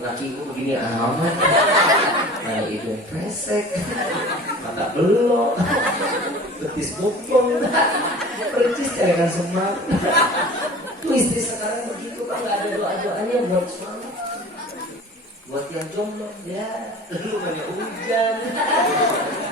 lakiku begini amat. Nah itu pesek, mata belok, betis bopong, percis celengan semak. Tuh istri sekarang begitu kan, nggak ada doa-doanya buat suami, buat yang jomblo ya. Lu banyak hujan,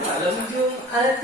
malam Jumat,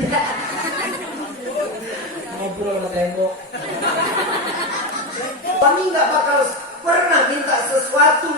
ngobrol sama tembok. Suami nggak bakal pernah minta sesuatu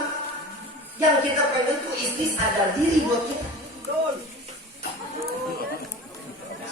yang kita pengen tuh istri sadar diri buat kita.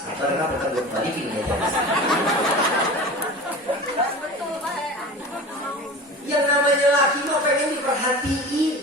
Sabar kan kita buat balikin ya. Yang namanya laki mau pengen diperhatiin.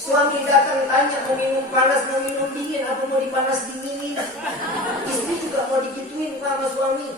Suami datang tanya mau minum panas, mau minum dingin, apa mau dipanas dinginin. Istri juga mau digituin sama suami.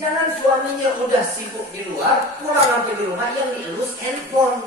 Jangan suaminya udah sibuk di luar, pulang sampai di rumah yang dielus handphone.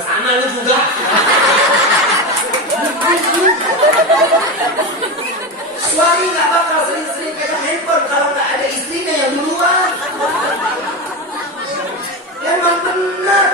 Sama lu juga. Suami gak bakal sering-sering pegang handphone kalau gak ada istrinya yang duluan. Emang benar.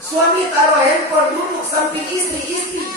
Suami taruh handphone dulu samping istri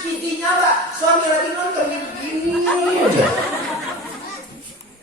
TV nyala, suami lagi nonton begini aja.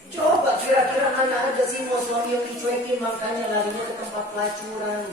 Coba kira-kira mana ada sih mau suami yang dicuekin makanya larinya ke tempat pelacuran.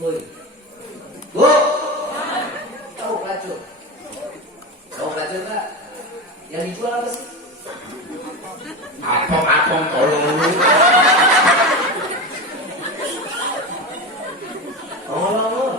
Woi, Bu, tahu pelacur? Tahu pelacur nggak? Yang dijual apa sih? Apong-apong tolong lu. Tolong.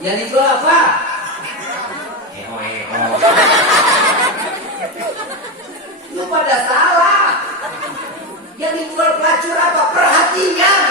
Yang dijual apa? Lu pada salah. Yang dijual pelacur apa? Perhatian.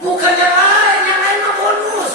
Bukan yang lain mah bonus.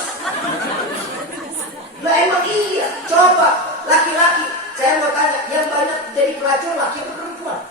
Lah emang iya. Coba laki-laki, saya mau tanya, yang banyak jadi pelacur laki atau perempuan?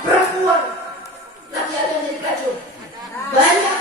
Perempuan. Laki ada yang jadi pelacur? Banyak.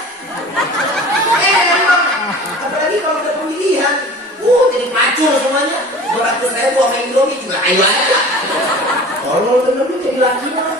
Emang. Apalagi kalau ada pemilihan, jadi pelacur semuanya. 200.000 sama Indomie juga ayo aja. Kalau bener lu jadi laki mah.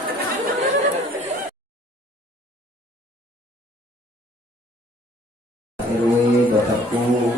Bapakku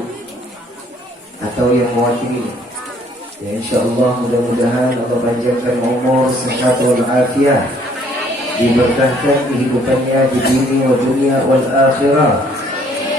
atau yang mewakili ya, insyaallah mudah-mudahan Allah panjangkan umur, sehat wal afiat, diberkahkan kehidupannya di dunia wal akhirah,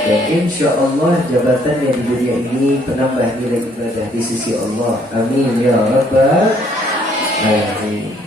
dan insyaallah jabatannya di dunia ini penambah nilai ibadah di sisi Allah. Amin ya rabbal alamin.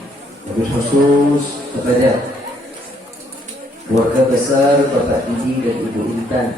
Wabil khusus kepada keluarga besar Bapak Didi dan Ibu Intan,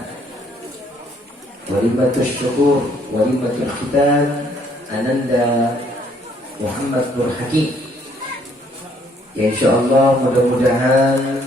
Walimatul Syukur, Walimatul Khitan Ananda Muhammad Nur Hakim. Ya insyaAllah mudah-mudahan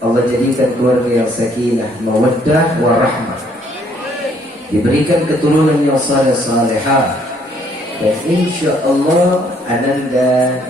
Allah jadikan keluarga yang sakinah, mawaddah, warahmah, diberikan keturunan yang saleh-salehah, dan insyaAllah Ananda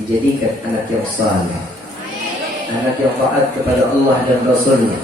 dijadikan anak yang saleh, anak yang taat kepada Allah dan Rasulnya,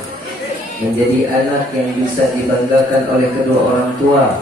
menjadi anak yang bisa dibanggakan oleh kedua orang tua,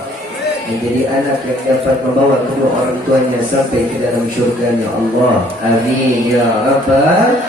menjadi anak yang dapat membawa kedua orang tuanya sampai ke dalam syurga-Nya Allah. Amin ya rabbal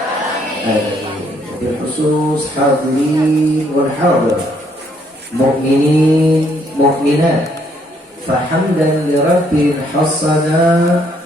alamin. Bil khusus hadirin wal hadir, mu'minin mu'minat, fahamdan li rabbil hasana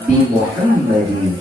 bi Muhammadin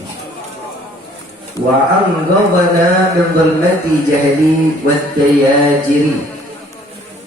وأنقذنا من ظلمة جهل والتياجر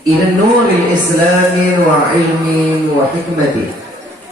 إلى النور الإسلام وعلم وحكمة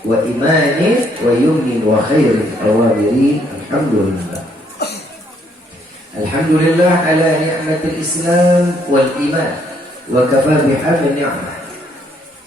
وإيمان ويمن وخير الأوامرين. الحمد لله. الحمد لله على نعمة الإسلام والإيمان وكفى بحمد النعمة.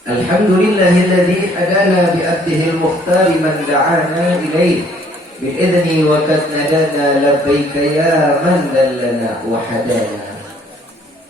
الحمد لله الذي هدانا بعبده المختار من دعانا إليه بإذنه وقد نادانا لبيك يا من دلنا وحدانا.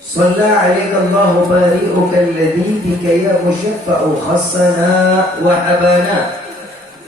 صلى عليك الله بارئك الذي بك يا مشفع خصنا وأبانا.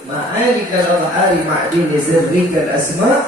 معالك الأظهار معدن سرك الأسماء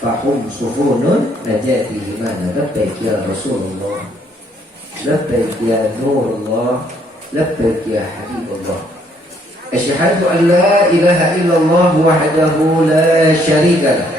فهم صفون نجاته معنا. لبيك يا رسول الله، لبيك يا نور الله، لبيك يا حبيب الله. أشهد أن لا إله إلا الله وحده لا شريك له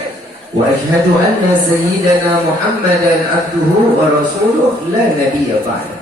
وأشهد أن سيدنا محمدا عبده ورسوله لا نبي بعده.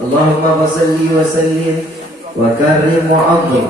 اللهم صل وسلم وكرم وعظم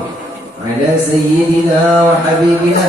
على سيدنا وحبيبنا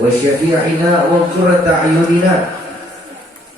وشفيعنا وقرة أعيننا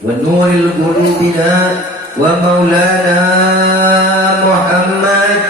ونور قلوبنا ومولانا محمد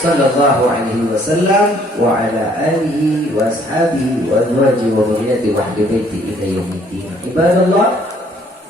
صلى الله عليه وسلم وعلى آله وأصحابه وأزواجه وذريته وأهل بيته إلى يوم الدين. عباد الله،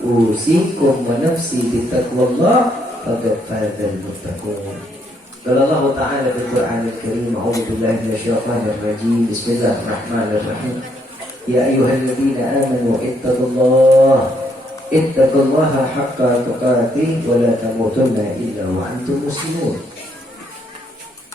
أوصيكم ونفسي بتقوى الله فقد فاز المتقون. قال الله تعالى في القرآن الكريم: أعوذ بالله من الشيطان الرجيم، بسم الله الرحمن الرحيم. يا أيها الذين آمنوا اتقوا الله حق تقاته ولا تموتن إلا وأنتم مسلمون.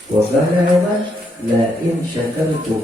وقال أيضا: لئن شكرتم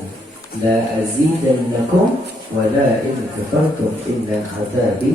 لأزيدنكم ولئن كفرتم إن عذابي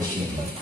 لشديد.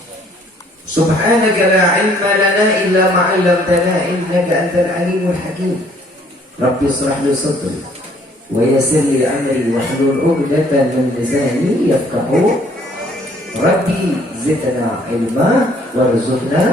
سبحانك لا علم لنا إلا ما علمتنا إنك أنت العليم الحكيم. رب اشرح لي صدري ويسر لي أمري واحلل عقدة من لساني يفقهوا ربي زدنا علما وارزقنا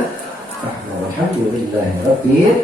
رحمة والحمد لله رب العالمين.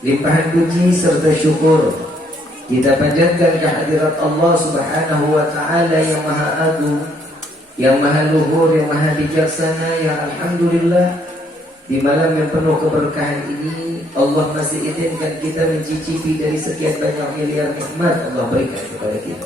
Limpahan puji serta syukur kita panjatkan kehadirat Allah Subhanahu wa taala yang Maha Agung, yang Maha Luhur, yang Maha Bijaksana. Ya alhamdulillah, di malam yang penuh keberkahan ini Allah masih izinkan kita mencicipi dari sekian banyak miliar nikmat Allah berikan kepada kita.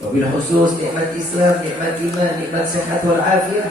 Wabil khusus nikmat Islam, nikmat iman, nikmat sehat wal afiah,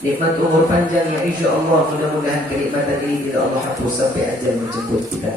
nikmat umur panjang yang insya Allah mudah-mudahan kenikmatan ini tidak Allah hapus sampai ajal menjemput kita.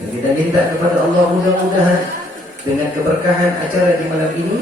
Dan kita minta kepada Allah mudah-mudahan dengan keberkahan acara di malam ini,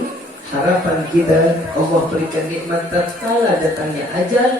harapan kita Allah berikan nikmat tatkala datangnya ajal,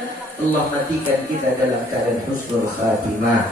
Allah matikan kita dalam keadaan husnul khatimah.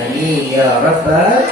Amin ya rabbal.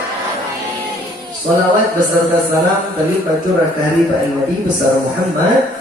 Salawat beserta salam terlibat curah ke Habibah Nabi besar Muhammad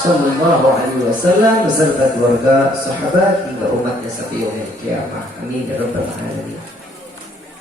sallallahu alaihi wasallam beserta keluarga, sahabat hingga umatnya sampai yaumil qiyamah. Amin ya rabbal alamin.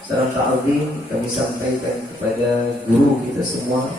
Salam ta'zim kami sampaikan kepada guru kita semua,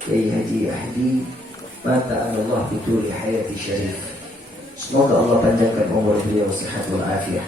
Kiai Haji Ahdi Mata Allah bituli hayati syarif. Semoga Allah panjangkan umur beliau, sehat wal afiah,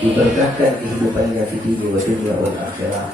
diberkahkan kehidupannya di dunia wa dunia wal akhirah.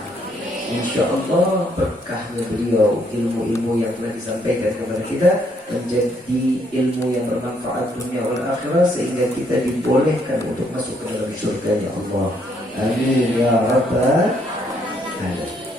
InsyaAllah berkahnya beliau, ilmu-ilmu yang telah disampaikan kepada kita menjadi ilmu yang bermanfaat dunia wal akhirah, sehingga kita dibolehkan untuk masuk ke dalam syurganya Allah. Amin ya rabbal alamin.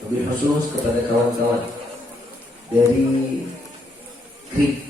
Wabil khusus kepada kawan-kawan dari KRIP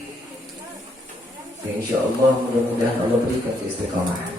yang insyaAllah mudah-mudahan Allah berikan keistiqamahan,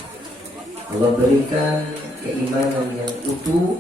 Allah berikan keimanan yang utuh,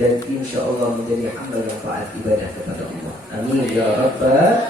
dan insyaAllah menjadi hamba yang taat ibadah kepada Allah. Amin ya rabbal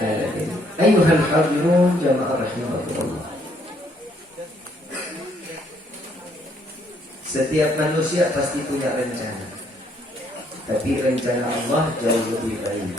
alamin. Ayyuhal hadirun jamaah rahimakumullah. Setiap manusia pasti punya rencana, tapi rencana Allah jauh lebih baik.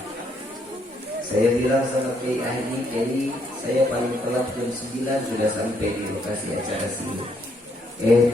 Saya bilang sama Kiai Ahdi, Kiai, saya paling telat jam 9 sudah sampai di lokasi acara sini.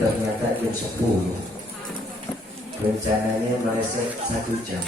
Ternyata jam 10. Rencananya meleset 1 jam.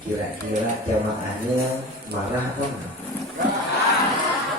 Kira-kira jamaahnya marah atau enggak?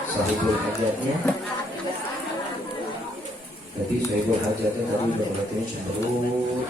Sahibul hajatnya. Jadi sahibul hajatnya tadi udah ngeliatin cemberut.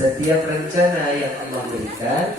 Setiap rencana yang Allah berikan,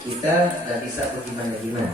kita gak bisa bagaimana-gimana.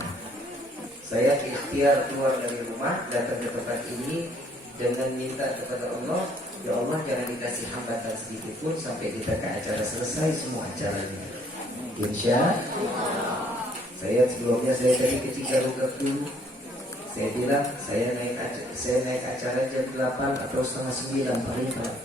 Saya ikhtiar keluar dari rumah, datang ke tempat ini dengan minta kepada Allah, ya Allah jangan dikasih hambatan sedikit pun sampai kita ke acara selesai semua acaranya. Insya saya sebelumnya saya tadi ke Cigarugap dulu. Saya bilang saya naik acara jam 8 atau setengah 9 paling telat.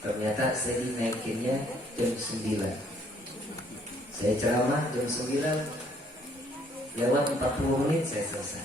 Ternyata saya dinaikinnya jam 9. Saya ceramah jam 9, lewat 40 menit saya selesai.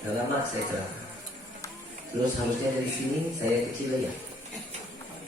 Gak lama saya ceramah. Terus harusnya dari sini saya ke Cilaya.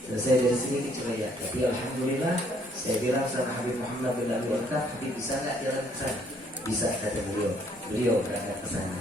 Selesai dari sini ke Cilaya. Tapi alhamdulillah saya bilang sama Habib Muhammad bin Abdul Wahab, Habib bisa nggak jalan ke sana? Bisa, kata beliau. Beliau berangkat ke sana.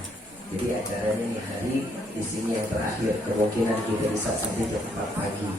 Jadi acaranya nih hari di sini yang terakhir, kemungkinan kita bisa sampai jam 4 pagi.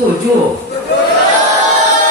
setuju?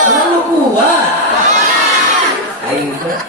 Emang lu kuat? Ayo Pak.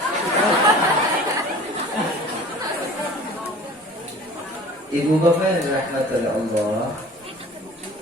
Ibu bapak yang dirahmati oleh Allah,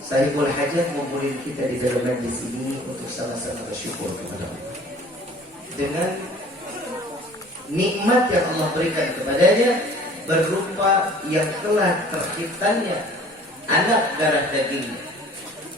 Sahibul Hajat memulai kita di dalam majlis ini untuk sama-sama bersyukur kepada Allah dengan nikmat yang Allah berikan kepadanya berupa yang telah terciptanya anak darah dagingnya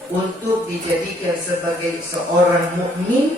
untuk dijadikan sebagai seorang mukmin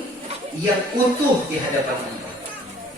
yang utuh di hadapan Allah.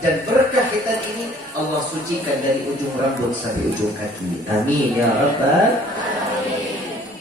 Dan berkah kita ini Allah sucikan dari ujung rambut sampai ujung kaki. Amin ya Rabbal.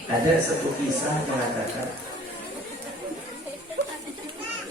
Ada satu kisah mengatakan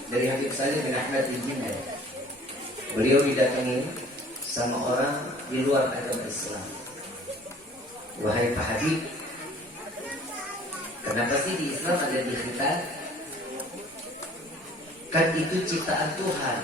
dari Habib Salim bin Ahmad bin Jindah. Beliau didatangi sama orang di luar agama Islam. Wahai Pak Habib, kenapa sih di Islam ada dikhitan? Kan itu ciptaan Tuhan.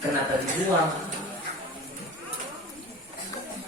Kenapa dibuang?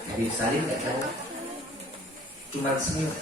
Habib Salim gak tahu, cuma senyum.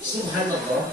Subhanallah,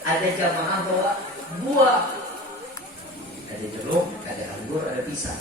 ada jamaah bawa buah, ada jeruk, ada anggur, ada pisang.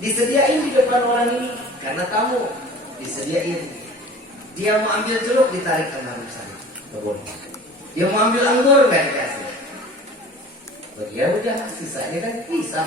Disediain di depan orang ini karena tamu, disediain. Dia mau ambil jeruk ditarik sama Habib Salim, gak boleh. Dia mau ambil anggur gak dikasih. Ya udah, sisanya kan pisang.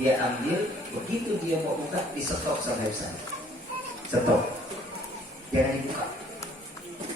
Dia ambil, begitu dia mau buka, disetok sama Habib Salim. Setok, jangan dibuka.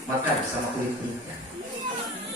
Makan sama kulit kulitnya.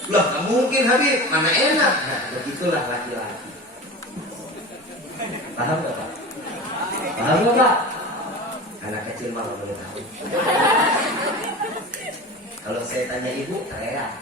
Lah, gak mungkin Habib, mana enak. Nah, begitulah laki-laki. Paham gak Pak? Paham gak Pak? Anak kecil malah boleh tahu. Kalau saya tanya ibu, teriak.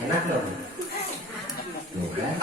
Enak gak Bu? Tuh kan?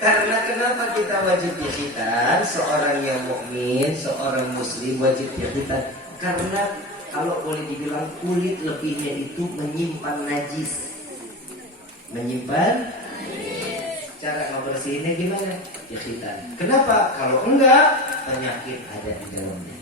Karena kenapa kita wajib dikhitan? Seorang yang mukmin, seorang muslim wajib dikhitan. Karena kalau boleh dibilang kulit lebihnya itu menyimpan najis. Menyimpan? Cara ngebersihinnya gimana? Dikhitan. Kenapa? Kalau enggak, penyakit ada di dalamnya.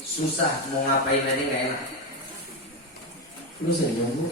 Susah mau ngapain aja nggak enak. Lu senyum Bu.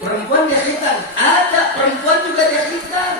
Perempuan dikhitan, ada perempuan juga dikhitan.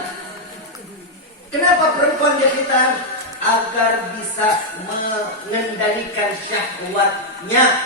Kenapa perempuan dikhitan? Agar bisa mengendalikan syahwatnya.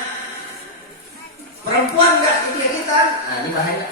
Perempuan nggak dikhitan, nah ini bahaya.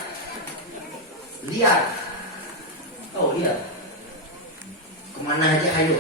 Liar, oh liar, kemana aja ayo.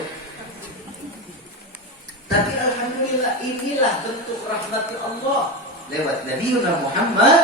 Tapi alhamdulillah inilah bentuk rahmat Allah lewat Nabi Muhammad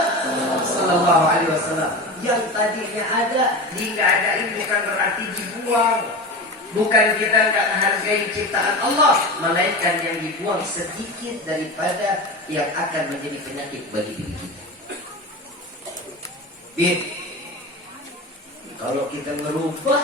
sallallahu alaihi wasallam. Yang tadinya ada, diadain bukan berarti dibuang. Bukan kita enggak menghargai ciptaan Allah, melainkan yang dibuang sedikit daripada yang akan menjadi penyakit bagi diri kita. Kalau kita merubah,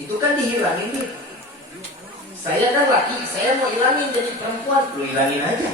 itu kan dihilangin Bib. Saya kan laki, saya mau hilangin jadi perempuan, lu hilangin aja.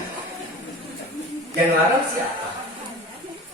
Yang larang siapa?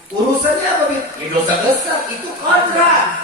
Urusannya apa Bib? Ya dosa besar, itu kodrat.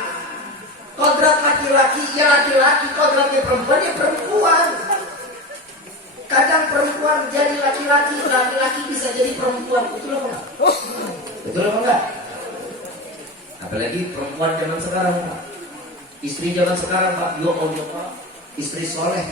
Kodrat laki-laki, ya laki-laki, kodratnya perempuan, ya perempuan. Kadang perempuan jadi laki-laki, laki-laki bisa jadi perempuan. Betul apa enggak? Betul apa enggak? Apalagi perempuan zaman sekarang Pak. Istri zaman sekarang Pak, yo Pak. Istri soleh,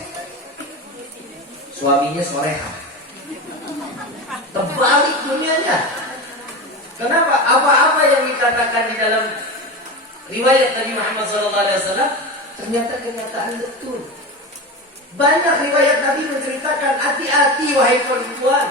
suaminya soleha. Terbalik dunianya. Kenapa? Apa-apa yang dikatakan di dalam riwayat Nabi Muhammad SAW ternyata kenyataan betul. Banyak riwayat Nabi menceritakan hati-hati wahai perempuan,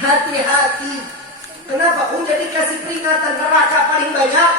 hati-hati. Kenapa? Udah dikasih peringatan neraka paling banyak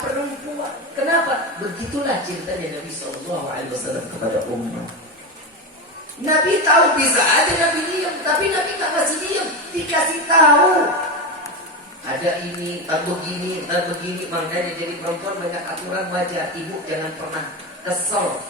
perempuan. Kenapa? Begitulah cintanya Nabi SAW kepada umat. Nabi tahu bisa aja Nabi diam, tapi Nabi nggak kasih diam, dikasih tahu. Ada ini, tak begini, tak begini. Makanya jadi perempuan banyak aturan wajah. Ibu jangan pernah kesel.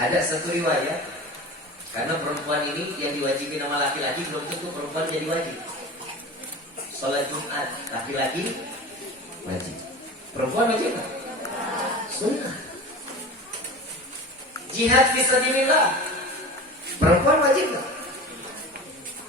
Ada satu riwayat, karena perempuan ini yang diwajibin sama laki-laki belum tentu perempuan jadi wajib. Sholat Jumat laki-laki wajib, perempuan wajib nggak? Sunnah. Jihad fisabilillah. Perempuan wajib nggak?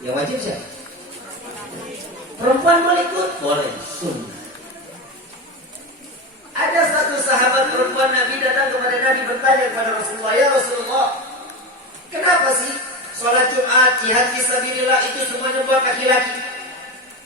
Yang wajib siapa? Perempuan boleh ikut? Boleh. Sunnah. Ada satu sahabat perempuan Nabi datang kepada Nabi bertanya kepada Rasulullah, ya Rasulullah, kenapa sih sholat Jumat, jihad fisabilillah itu semuanya buat laki-laki?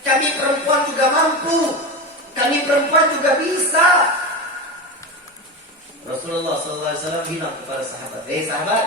Kami perempuan juga mampu, kami perempuan juga bisa. Rasulullah SAW bilang kepada sahabat, sahabat,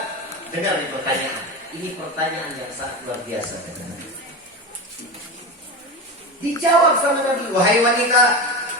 dengar nih pertanyaan. Ini pertanyaan yang sangat luar biasa. Dijawab sama Nabi, wahai wanita,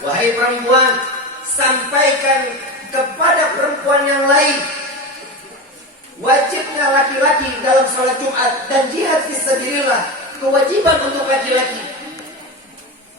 wahai perempuan, sampaikan kepada perempuan yang lain wajibnya laki-laki dalam sholat Jumat dan jihad fisabilillah, kewajiban untuk laki-laki.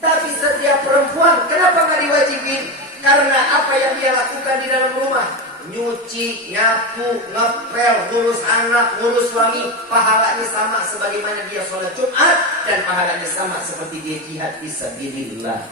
Tapi setiap perempuan kenapa nggak diwajibin? Karena apa yang dia lakukan di dalam rumah, nyuci, nyapu, ngepel, ngurus anak, ngurus suami, pahalanya sama sebagaimana dia sholat Jumat, dan pahalanya sama seperti dia jihad fisabilillah.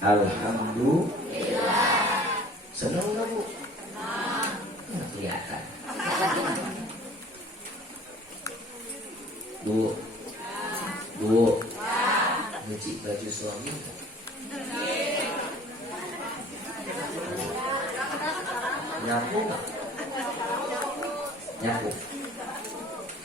Alhamdulillah. Senang nggak Bu? Nggak kelihatan. Bu, nyuci baju suami. Nyapu nggak? Nyapu.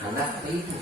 Anak apa ibu?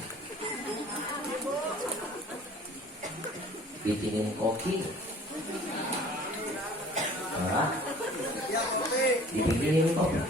Bikinin kopi. Dibikinin kopi.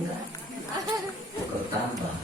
Enggak. Bertambah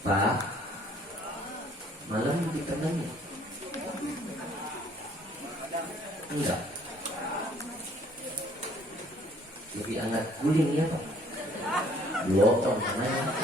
Pak. Malam ditemani. Enggak. Lebih anak guling ya Pak. Lotong mana?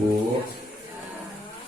Bu,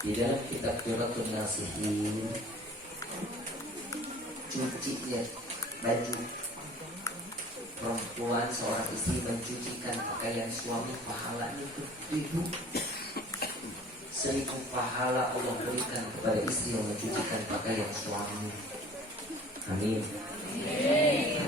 di dalam kitab Quratul Nasihin, cucinya baju perempuan, seorang istri mencucikan pakaian suami, pahalanya itu 1000 pahala Allah berikan kepada istri yang mencucikan pakaian suami. Amin.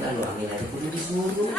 Lalu amin ada kudu disuruh.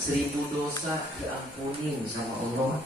1000 dosa diampuni sama Allah.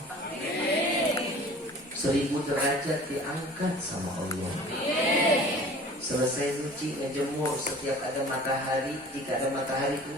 1000 derajat diangkat sama Allah. Selesai cuci, ngejemur, setiap ada matahari, jika ada matahari itu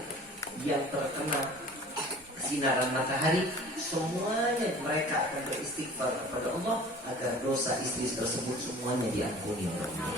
yang terkena sinaran matahari, semuanya mereka akan beristighfar kepada Allah agar dosa istri tersebut semuanya diampuni oleh Allah.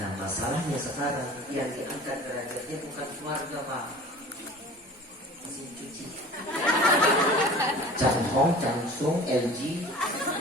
Nah, masalahnya sekarang yang diangkat derajatnya bukan keluarga Pak, mesin cuci, Changhong, Changsung, LG,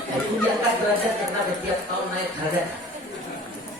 itu diangkat derajat karena tiap tahun naik harga.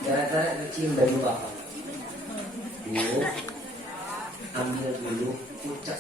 Gara-gara nyuciin baju bapak. Bu, ambil dulu puncak.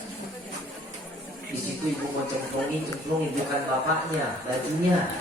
Di situ ibu mau cemplungin bukan bapaknya, bajunya.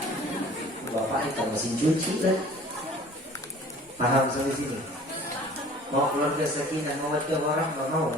Bapaknya kan mesin cuci kan. Paham sampai sini? Mau keluarga sakinah, mawaddah warahmah, mau?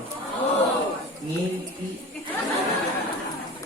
Ngimpi.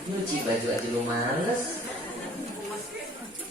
Nyuci baju aja lu males.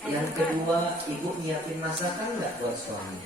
Yang kedua, ibu nyiapin masakan nggak buat suami?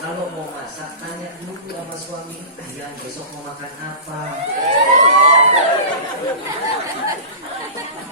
Kalau mau masak, tanya dulu sama suami, ayah besok mau makan apa?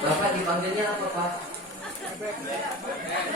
Bapak dipanggilnya apa Pak?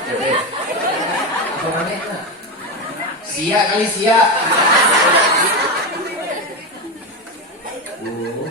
Bebek. Apa namanya? Sia kali sia. Bu,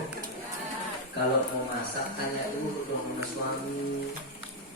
kalau mau masak, tanya dulu dong sama suami.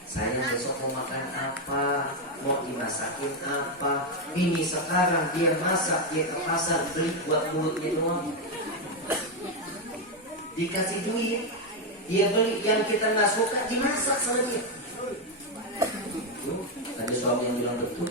Saya besok mau makan apa, mau dimasakin apa. Ini sekarang dia masak, dia ke pasar beli buat mulutnya doang. Dikasih duit, dia beli yang kita nggak suka, dimasak sama dia. Tadi suami yang bilang betul.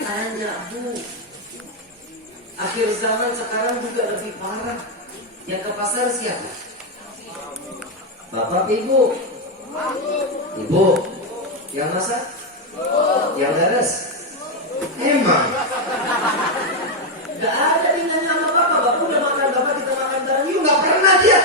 Tanya Bu, akhir zaman sekarang juga lebih parah. Yang ke pasar siapa? Bapak, ibu? Ibu. Yang masak? Yang beres? Emang? Gak ada dinanya sama bapak. Bapak udah makan, bapak kita makan bareng. Yuk, gak pernah dia.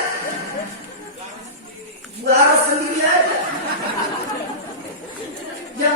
Harus sendiri aja. Yang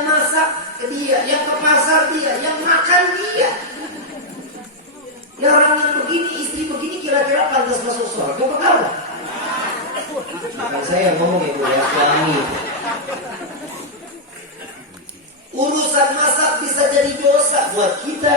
Bukan saya yang ngomong ibu ya, suami. Urusan masak bisa jadi dosa buat kita.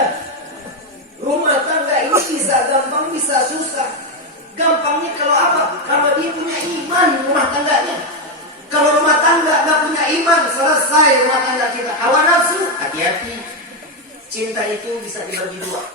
Rumah tangga ini bisa gampang, bisa susah. Gampangnya kalau apa? Kalau dia punya iman rumah tangganya. Kalau rumah tangga nggak punya iman, selesai rumah tangga kita. Hawa nafsu, hati-hati. Cinta itu bisa dibagi dua.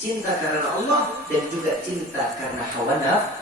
Cinta karena Allah dan juga cinta karena hawa nafsu.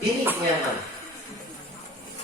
Pilih yang mana?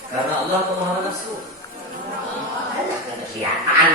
Karena Allah atau hawa nafsu? Ada kelihatan.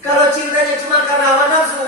Kalau cintanya cuma karena hawa nafsu,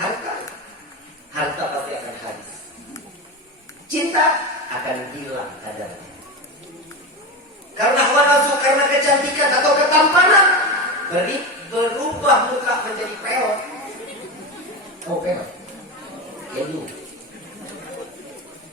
harta pasti akan habis. Cinta akan hilang kadarnya. Karena hawa nafsu, karena kecantikan atau ketampanan, berubah muka menjadi peot. Oh peot. Elu.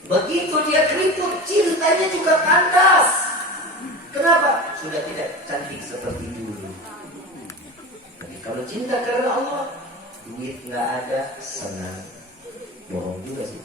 Begitu dia keriput, cintanya juga kandas. Kenapa? Sudah tidak cantik seperti dulu. Tapi kalau cinta karena Allah, duit nggak ada, senang. Bohong juga sih.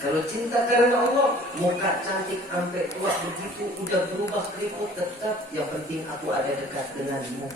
Kalau cinta karena Allah, muka cantik sampai tua begitu udah berubah keriput, tetap yang penting aku ada dekat denganmu.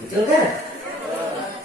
Betul kan?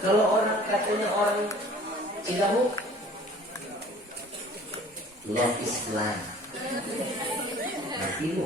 Kalau orang katanya orang Cidahu, love is blind. Nanti lu,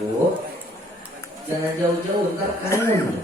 bu, jangan jauh-jauh, ntar kangen.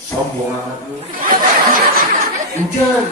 Sombong amat lu. Hujan,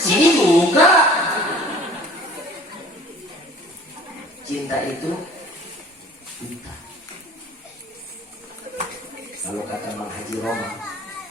sini juga. Cinta itu buta. Kalau kata Mang Haji Roma,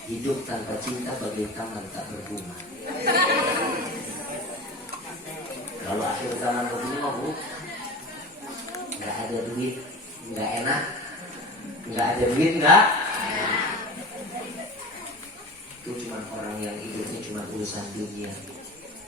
hidup tanpa cinta bagai taman tak berbunga. Kalau akhir zaman begini mah bu, nggak ada duit, nggak enak, nggak ada duit, nggak. Itu cuma orang yang hidupnya cuma urusan dunia.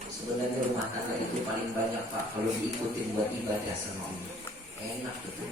Sebenarnya rumah tangga itu paling banyak pak kalau diikutin buat ibadah sama Allah. Enak betul.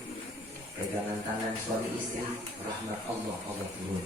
Pegangan tangan suami istri, rahmat Allah turun.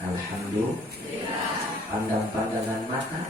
Alhamdulillah. Pandang-pandangan mata,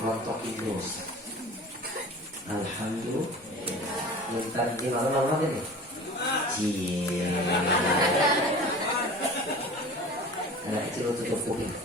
rontokin dosa. Alhamdulillah. Bentar ini malam-malam apa nih? Cie. Anak kecil tutup kuping.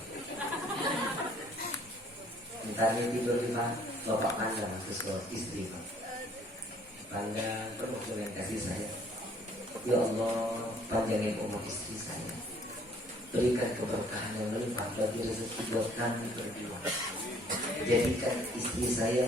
Bentar ini tidur di mana? Bapak pandang ke istri pak. Pandang penuh dengan kasih sayang. Ya Allah, panjangin umur istri saya. Berikan keberkahan yang melimpah bagi rezeki buat kami berdua. Jadikan istri saya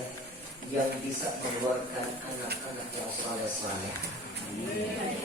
yang bisa mengeluarkan anak-anak yang saleh-saleh.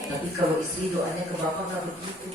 Tapi kalau istri doanya ke bapak nggak begitu.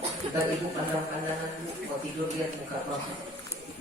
Kita ibu pandang-pandangan bu, mau tidur lihat muka bapak.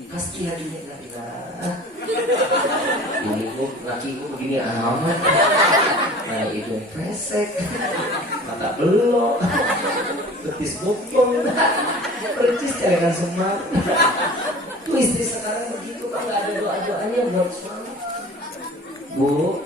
Pasti hatinya nggak ilah. Ini bu, laki ibu begini amat. Nah hidung pesek, mata belok, betis bopong, percis celengan semar. Tuh istri sekarang begitu kan nggak ada doa-doanya buat suami. Bu,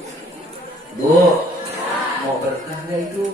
mau berkah nggak itu?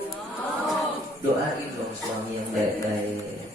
Doain dong suami yang baik-baik.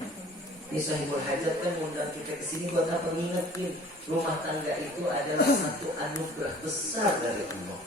Ini Sahibul Hajat kan undang kita ke sini buat apa? Ngingetin rumah tangga itu adalah satu anugerah besar dari Allah.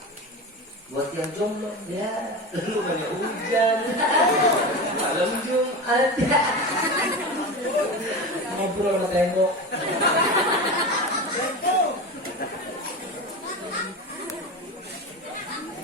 Buat yang jomblo, ya, lu banyak hujan, malam Jumat, ngobrol sama tembok.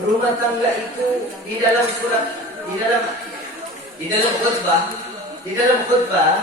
Rumah tangga itu di dalam surat, di dalam khutbah,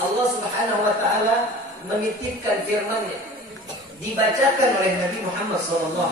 Allah Subhanahu Wa Taala menitipkan firman-Nya, dibacakan oleh Nabi Muhammad SAW.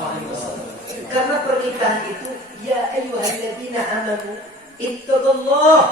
Karena pernikahan itu, ya ayyuhalladzina amanu ittaqullah.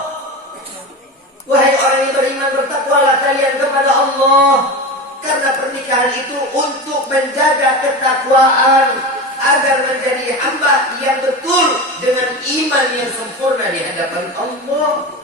Wahai orang yang beriman, bertakwalah kalian kepada Allah. Karena pernikahan itu untuk menjaga ketakwaan agar menjadi hamba yang betul dengan iman yang sempurna di hadapan Allah.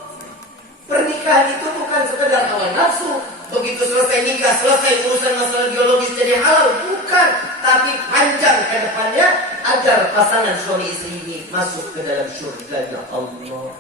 Pernikahan itu bukan sekedar hawa nafsu. Begitu selesai nikah, selesai urusan masalah biologis jadi halal, bukan. Tapi panjang ke depannya agar pasangan suami istri ini masuk ke dalam surganya Allah.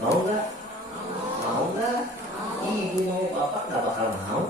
Mau nggak? Mau nggak? Ibu mau, bapak nggak bakal mau.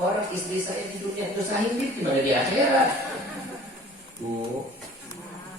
Orang istri saya di dunia itu sahibit, gimana di akhirat? Bu,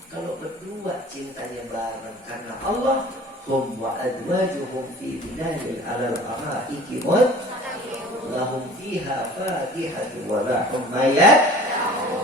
kalau berdua cintanya bareng karena Allah, hum wa azwajuhum fi bilalil alal araiki mut lahum fiha fakihatu wa lahum mayat.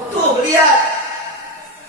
Tuh lihat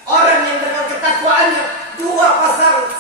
orang yang dengan ketakwaannya, dua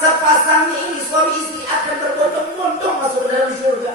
sepasangnya ini suami istri akan berbondong-bondong masuk ke dalam surga,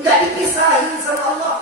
nggak dipisahin sama Allah.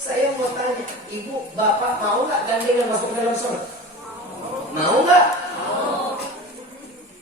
Saya mau tanya, ibu, bapak mau nggak gandengan masuk ke dalam surga? Mau nggak?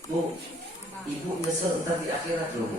Bu, ibu nyesel ntar di akhirat loh, Bu.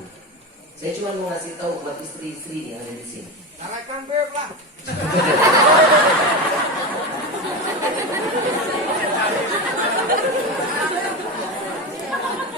Saya cuma mau ngasih tahu buat istri-istri yang ada di sini. Salahkan beb lah.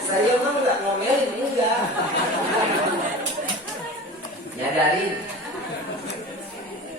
Saya mah nggak ngomelin, enggak. Nyadarin.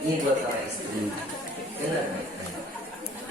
Ini buat para istri. Dengar baik-baik.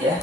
Ya.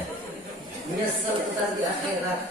Nyesel ntar di akhirat.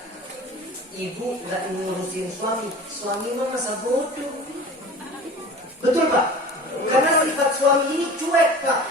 Ibu nggak ngurusin suami mah masa bodoh. Betul Pak? Karena sifat suami ini cuek Pak.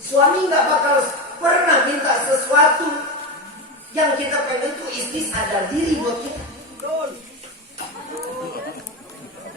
Suami nggak bakal pernah minta sesuatu yang kita pengen tuh istri sadar diri buat kita.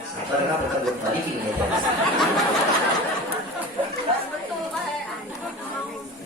Sabar kamu kan buat balikin ya.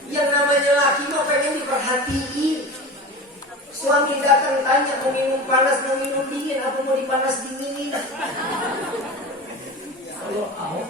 Yang namanya laki mah pengen diperhatiin. Suami datang tanya mau minum panas, mau minum dingin, apa mau dipanas dinginin. Kalau mau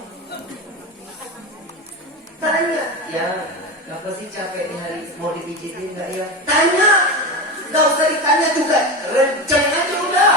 tanya, ya kenapa sih capek di hari mau dipijitin nggak ya? Tanya, nggak usah ditanya juga, renceng aja udah.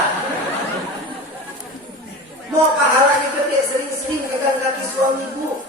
Mau pahalanya gede, sering-sering pegang kaki suamiku,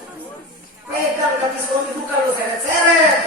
pegang kaki suamiku kalau seret-seret,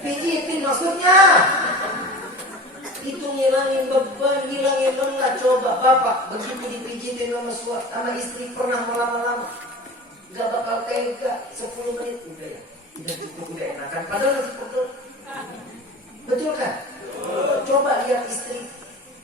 pijitin maksudnya. Itu ngilangin beban, ngilangin lelah. Coba bapak begitu dipijitin sama istri pernah lama-lama, gak bakal tega 10 menit udah ya, udah cukup, udah enakan. Padahal masih pegel. Betul kan? Coba lihat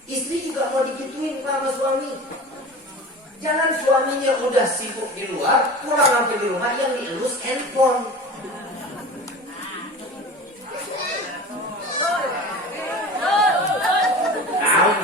istri juga mau digituin sama suami. Jangan suaminya udah sibuk di luar, pulang sampai di rumah yang dielus handphone.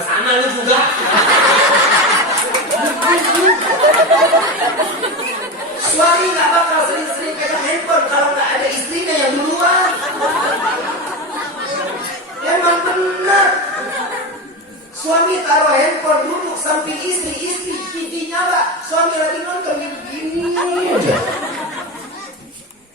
Sama lu juga. Suami gak bakal sering-sering pegang handphone kalau gak ada istrinya yang duluan. Emang bener. Suami taruh handphone duduk samping istri TV nyala, suami lagi nonton begini aja.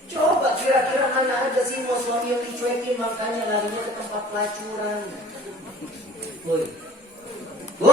Coba kira-kira mana ada sih mau suami yang dicuekin, makanya larinya ke tempat pelacuran. Woi, Bu,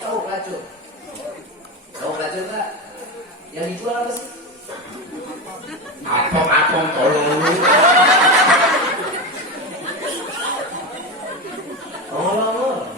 tahu pelacur? Tahu pelacur Kak? Yang dijual apa sih? Apong-apong tolong. Tolong.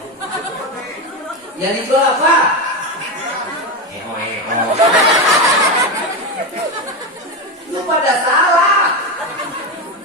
Yang dijual apa? Lu pada salah.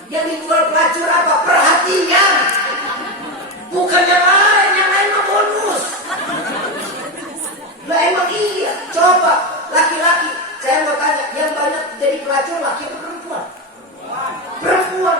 Yang dijual pelacur apa? Perhatian. Bukan yang lain mah bonus. Lah emang iya. Coba laki-laki, saya mau tanya, yang banyak jadi pelacur laki atau perempuan? Perempuan.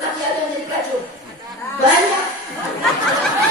Laki ada yang jadi pelacur? Banyak.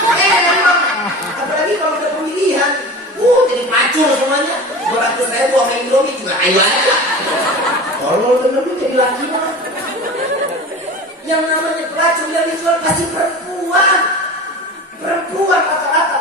Emang. Apalagi kalau ada pemilihan, jadi pelacur semuanya. 200.000 sama Indomie juga ayo aja. Kalau bener lu jadi laki mah. Yang namanya pelacur yang dijual pasti perempuan rata-rata.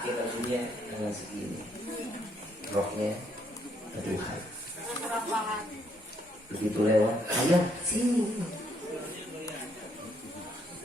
Pakai bajunya dengan segini, roknya aduhan. Begitu lewat, ayam sini.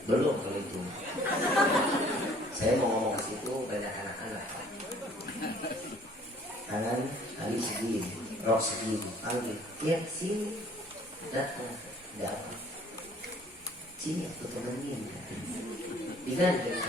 Belum kalau itu. Saya mau ngomong ke situ banyak anak-anak. Tangan kali segini, rok segini, panggil, lihat sini, datang, dapat. Sini aku temenin. Digandeng.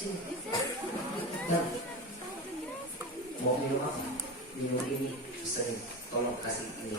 Sini. Nah, mau minum apa? Minum ini, sering. Tolong kasih ini.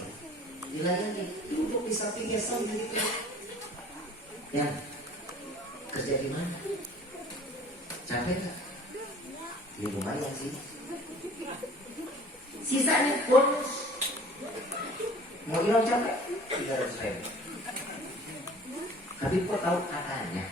Dilayani, duduk di sampingnya sambil gitu. Ya, kerja di mana? Capek nggak? Ya lumayan sih. Sisanya bonus. Mau hilang capek? 300.000. Tapi kok tahu katanya?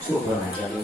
Subhan aja lu.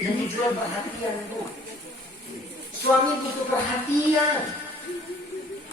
Yang dijual perhatian bu. Suami butuh perhatian.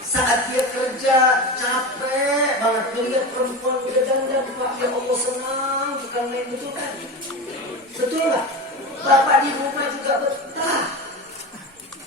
Saat dia kerja capek banget melihat perempuan udah dandan, Pak, ya Allah senang, bukan main, betul kan? Betul nggak? Bapak di rumah juga betah.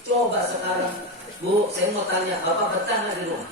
Coba sekarang, Bu, saya mau tanya, Bapak betah nggak di rumah?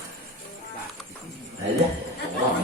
Ada? Oh,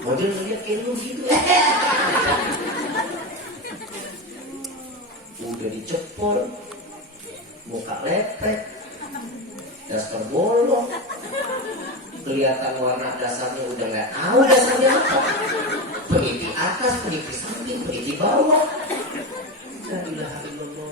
model lihat kayak lu gitu. Udah dicepol, muka lepek, dasar bolong, kelihatan warna dasarnya udah nggak tahu dasarnya apa. Peniti atas, peniti samping, peniti bawah. La ilaha illallah.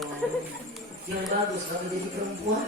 Yang bagus kalau jadi perempuan,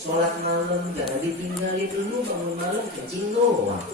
sholat malam jangan ditinggalin dulu, bangun malam kencing doang.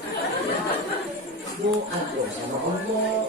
Doa dong sama Allah.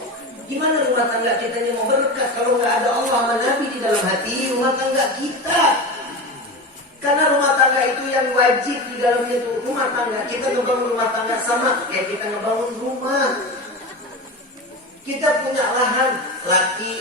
Gimana rumah tangga kita ini mau berkat kalau nggak ada Allah sama Nabi di dalam hati rumah tangga kita? Karena rumah tangga itu yang wajib di dalamnya itu rumah tangga. Kita ngebangun rumah tangga sama kayak kita ngebangun rumah. Kita punya lahan, laki,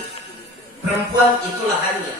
perempuan itu lahannya.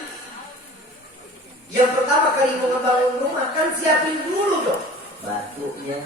Yang pertama kali mau ngebangun rumah kan siapin dulu dong batunya,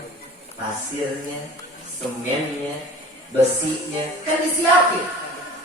pasirnya, semennya, besinya, kan disiapin.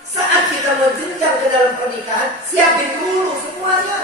Saat kita mau jenjang ke dalam pernikahan, siapin dulu semuanya.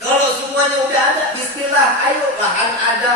Kalau semuanya udah ada, bismillah, ayo lahan ada,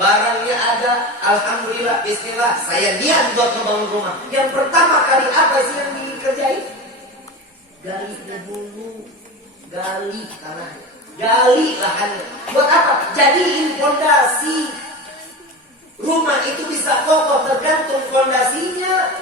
barangnya ada, alhamdulillah, bismillah, saya niat buat membangun rumah. Yang pertama kali apa sih yang dikerjain? Gali dulu, gali tanahnya, gali lahannya. Buat apa? Jadiin fondasi. Rumah itu bisa kokoh tergantung fondasinya.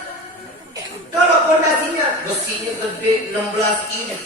Kalau fondasinya besinya gede 16 inch,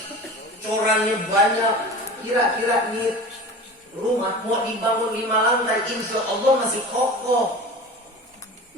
corannya banyak, kira-kira nih rumah mau dibangun 5 lantai, insya Allah masih kokoh.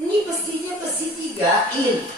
Ini besinya besi 3 inch,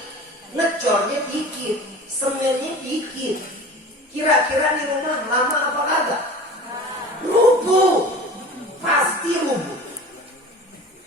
ngecornya dikit, semennya dikit. Kira-kira nih rumah lama apa kagak? Rubuh, pasti rubuh.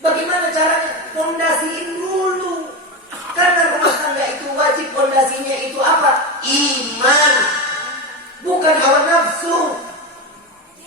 Bagaimana caranya? Fondasiin dulu. Karena rumah tangga itu wajib fondasinya itu apa? Iman, bukan hawa nafsu.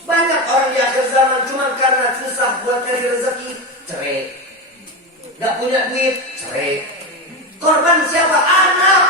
Banyak orang di akhir zaman cuma karena susah buat cari rezeki, cerai. Gak punya duit, cerai. Korban siapa? Anak.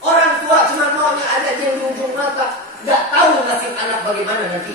Orang tua cuma maunya ada di ujung mata, gak tahu nasib anak bagaimana nanti.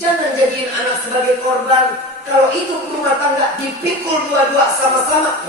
Jangan jadiin anak sebagai korban. Kalau itu rumah tangga dipikul dua-dua sama-sama,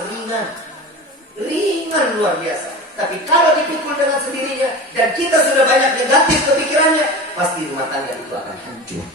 ringan luar biasa. Tapi kalau dipikul dengan sendirinya dan kita sudah banyak negatif kepikirannya, pasti rumah tangga itu akan hancur.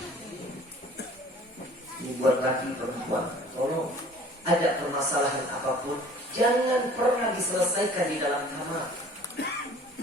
Ini buat laki perempuan, tolong ada permasalahan apapun, jangan pernah diselesaikan di dalam kamar.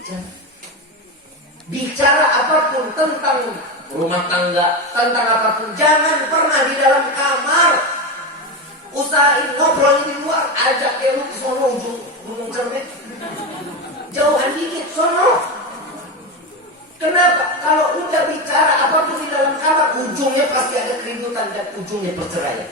Jangan. Bicara apapun tentang rumah tangga, tentang apapun, jangan pernah di dalam kamar. Usahain ngobrolnya di luar, ajak lu ke sono ujung gunung cermet, jauhan dikit sono. Kenapa? Kalau udah bicara apapun di dalam kamar, ujungnya pasti ada keributan dan ujungnya perceraian.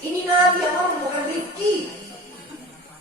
Ini Nabi yang ngomong, bukan Rifki.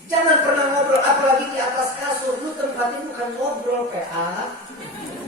Jangan pernah ngobrol, apalagi di atas kasur. Lu tempatnya bukan ngobrol, PA,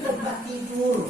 tempat tidur.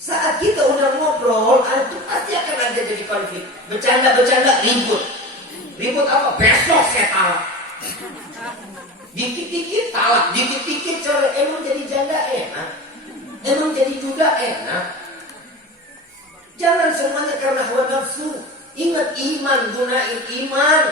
Saat kita udah ngobrol, itu pasti akan ada jadi konflik. Bercanda-bercanda, ribut. Ribut apa? Besok saya talak. Dikit-dikit talak, dikit-dikit cerai. Emang jadi janda enak? Emang jadi duda enak? Jangan semuanya karena hawa nafsu. Ingat iman, gunain iman.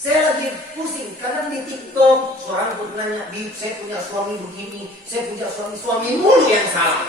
Saya lagi pusing, kadang di TikTok seorang pun nanya, saya punya suami begini, saya punya suami mulu yang salah.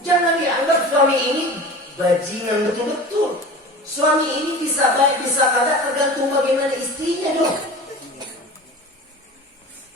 Jangan dianggap suami ini bajingan betul-betul. Suami ini bisa baik bisa kagak tergantung bagaimana istrinya dong.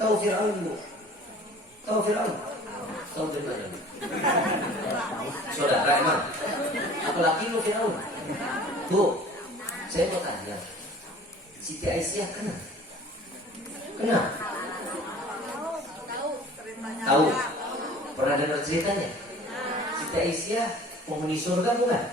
Tahu Fir'aun bu? Tahu Fir'aun? Tahu dari mana? Saudara emang? Apalagi lu Fir'aun? Tuh, saya mau tanya. Siti Aisyah kenal? Kenal? Tahu? Pernah dengar ceritanya? Siti Aisyah penghuni surga bukan?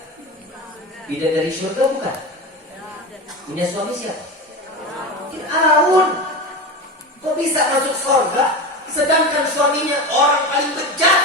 Bidadari surga bukan? Punya suami siapa? Fir'aun. Kok bisa masuk surga? Sedangkan suaminya orang paling bejat,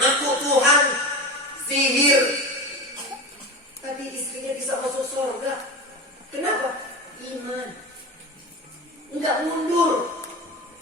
ngaku Tuhan, sihir. Tapi istrinya bisa masuk surga. Kenapa? Iman. Enggak mundur.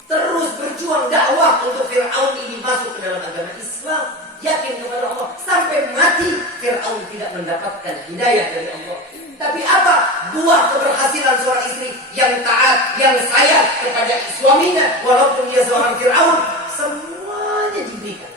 Terus berjuang dakwah untuk Fir'aun ini masuk ke dalam agama Islam. Yakin kepada Allah. Sampai mati Fir'aun tidak mendapatkan hidayah dari Allah. Tapi apa? Buah keberhasilan seorang istri yang taat, yang sayang kepada suaminya. Walaupun dia seorang Fir'aun. Semuanya diberikan.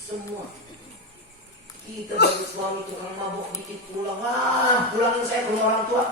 Semua. Kita bagi suami tukang mabuk dikit pulang. Wah, pulangin saya ke rumah orang tua.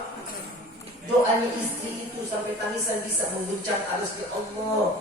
Doanya istri itu sampai tangisan bisa mengguncang arus ke Allah.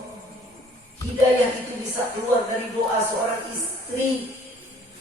Hidayah itu bisa keluar dari doa seorang istri.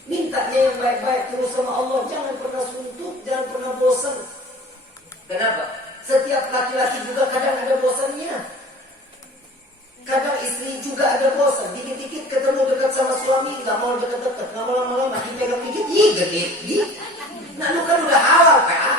Mintanya yang baik-baik terus sama Allah. Jangan pernah suntuk, jangan pernah bosan. Kenapa? Setiap laki-laki juga kadang ada bosannya. Kadang istri juga ada bosan. Dikit-dikit ketemu dekat sama suami, gak mau dekat-dekat, gak mau lama-lama, dipegang dikit, gede. Nah lu kan udah halal kan?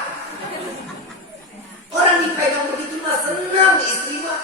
Orang dipegang begitu mah senang istri mah.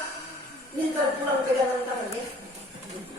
Minta pulang pegangan tangannya.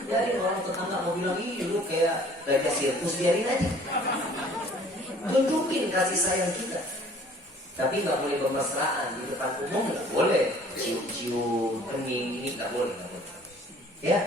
Biarin orang tetangga mau bilang, ih lu kayak gajah sirkus, biarin aja. Tunjukin kasih sayang kita. Tapi gak boleh bermesraan di depan umum, gak boleh. Cium-cium, kening, ini gak boleh. Ya,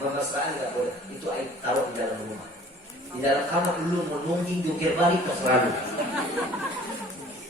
bermesraan gak boleh. Itu aib taruh di dalam rumah. Di dalam kamar lu menungging jungkir balik terserah lu.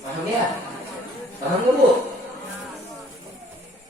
Paham ya? Paham gak bu?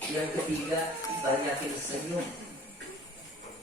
Yang ketiga, banyakin senyum.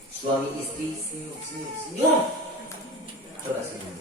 Suami istri senyum. Coba senyum.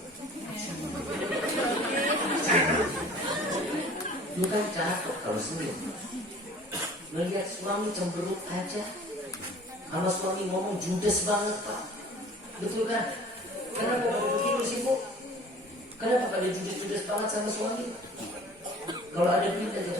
Lu kan cakep kalau senyum. Melihat suami cemberut aja. Sama suami ngomong judes banget pak. Betul kan? Kenapa pada begitu sih bu? Kenapa pada judes-judes banget sama suami? Kalau ada duit aja,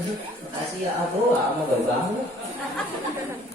makasih ya abro, ama baik banget.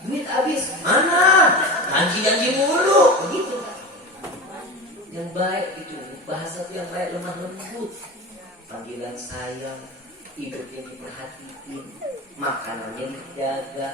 Duit habis, mana? Janji-janji mulu, begitu kan? Yang baik itu, bahasa yang baik lemah lembut. Panggilan sayang, hidupnya diperhatiin, makanannya dijaga.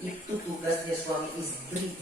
Itu tugasnya suami istri.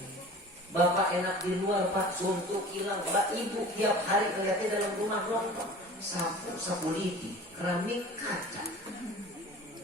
Bapak enak di luar pak, suntuk hilang. Mbak ibu tiap hari ngeliatnya dalam rumah nonton. Sapu lidi, keramik kaca,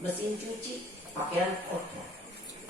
mesin cuci, pakaian kotor,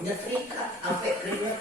nyetrika, sampai keringat.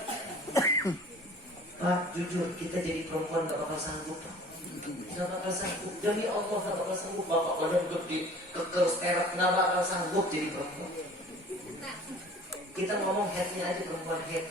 Pak, jujur kita jadi perempuan gak bakal sanggup. Gak bakal sanggup. Demi Allah gak bakal sanggup. Bapak badan gede, keker, seret, gak bakal sanggup jadi perempuan. Kita ngomong headnya aja, perempuan head.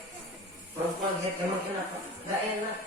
Perempuan head emang enak pak? Gak enak.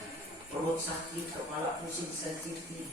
Perut sakit, kepala pusing, sensitif,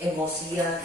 emosian.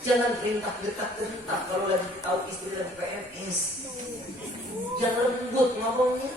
Jangan perintah getak-getak kalau lagi tahu istri lagi PMS. Jangan lembut ngomongnya.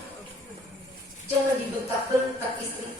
Jangan dibentak-bentak istri.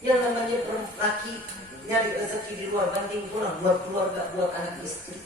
Yang namanya laki nyari rezeki di luar, banting pulang buat keluarga, buat anak istri.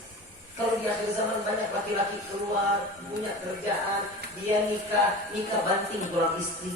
Kalau di akhir zaman banyak laki-laki keluar, punya kerjaan, dia nikah banting pulang istri.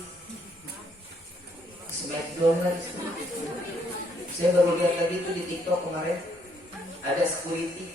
Smackdown lah istri. Saya baru lihat tadi itu di TikTok kemarin. Ada security,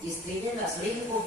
istrinya nggak selingkuh,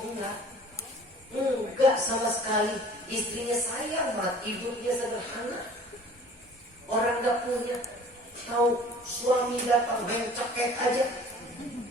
enggak sama sekali. Istrinya sayang banget, hidupnya sederhana. Orang nggak punya, tahu suami datang main cekek aja,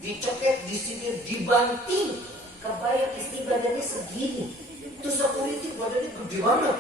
dicekek, disindir, dibanting. Kebayang istri badannya segini, itu security badannya gede banget.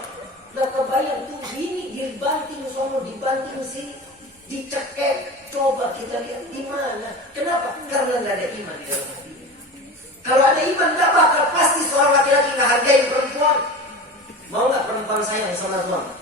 Nggak kebayang tuh gini, dibanting sono, dibanting sini, dicekek. Coba kita lihat di mana. Kenapa? Karena nggak ada iman di dalam hati. Kalau ada iman nggak bakal pasti seorang laki-laki nggak hargain perempuan. Mau nggak perempuan sayang sama suami?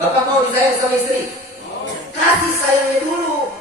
Bapak mau disayang sama istri? Kasih sayangnya dulu.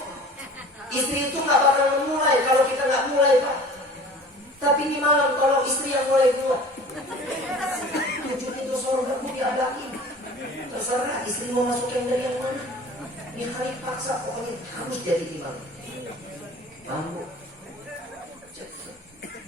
Istri itu nggak bakal kali paksa pokoknya harus jadi imam. Bambu.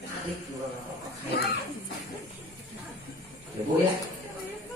Tarik juga nggak apa-apa. Ya Bu ya,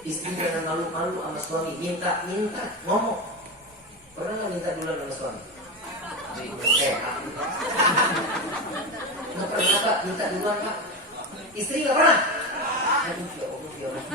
istri jangan malu-malu sama suami, minta ngomong. Pernah nggak minta duluan sama suami? Sehat. Nggak pernah Pak, minta duluan Pak. Istri nggak pernah. Aduh ya Allah ya Allah.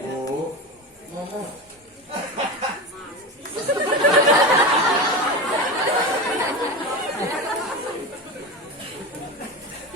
Oh, ngomong.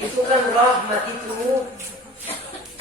Itu kan rahmat itu.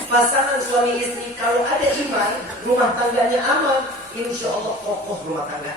Pasangan suami istri kalau ada iman, rumah tangganya aman, insya Allah kokoh rumah tangga.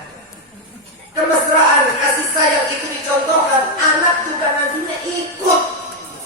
Kemesraan, kasih sayang itu dicontohkan, anak juga nantinya ikut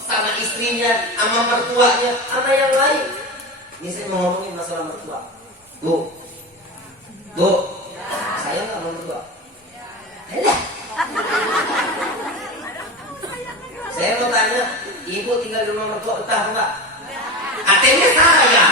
sama istrinya, sama mertuanya, sama yang lain. Ini saya mau ngomongin masalah mertua. Bu, saya nggak mau mertua. Saya mau tanya, ibu tinggal di rumah mertua betah enggak? Katanya saya.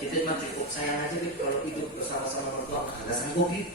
Kita mah cukup sayang aja Bib, kalau hidup bersama-sama mertua agak sanggup Bib.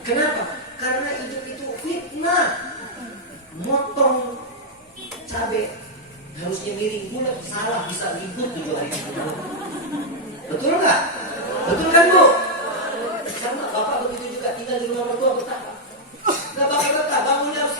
Kenapa? Karena hidup itu fitnah. Motong cabai harusnya miring bulat, salah bisa ribut 7 hari kemudian. Betul nggak? Betul kan Bu? Sama bapak begitu juga, tinggal di rumah mertua betah. Nggak bakal betah, bangunnya harus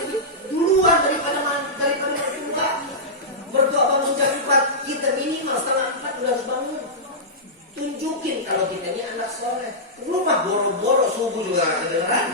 duluan daripada mertua. Mertua bangun jam 4, kita minimal setengah 4 udah harus bangun. Tunjukin kalau kita ini anak soleh. Rumah boro-boro subuh juga nggak kedengeran.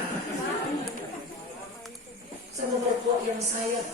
Sama mertua yang sayang.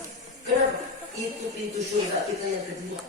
Kenapa? Itu pintu surga kita yang kedua.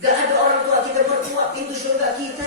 Gak ada orang tua kita mertua, pintu surga kita.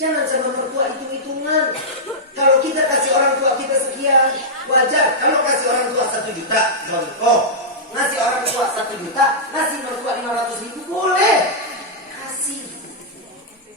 Jangan sama mertua hitung-hitungan. Kalau kita kasih orang tua kita sekian, wajar. Kalau kasih orang tua 1 juta, contoh. Ngasih orang tua 1 juta, ngasih mertua 500.000, boleh. Kasih.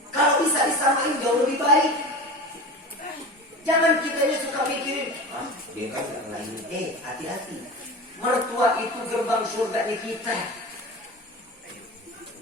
Kalau bisa disamain jauh lebih baik. Jangan kitanya suka mikirin, dia kan gak ngelahirin. Hati-hati. Mertua itu gerbang surganya kita.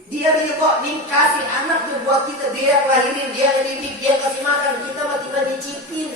Dia kok kasih anak tuh buat kita, dia yang lahirin, dia yang didik, dia yang kasih makan, kita mah tinggal dicipin.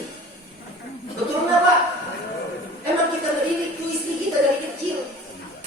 Betul nggak Pak? Emang kita mendidik tuh istri kita dari kecil.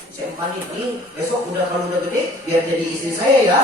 Saya panik, besok kalau udah gede, biar jadi istri saya ya.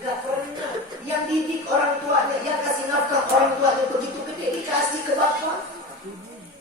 Gak pernah. Yang didik orang tuanya, yang kasih nafkah orang tuanya begitu gede, dikasih ke bapak.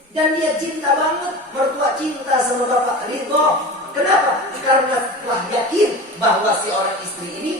Dan dia cinta banget, mertua cinta sama bapak, ridho. Kenapa? Karena telah yakin bahwa si orang istri ini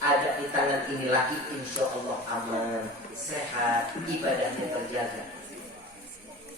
ada di tangan ini laki, insya Allah aman, sehat, ibadahnya terjaga.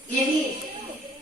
Ini,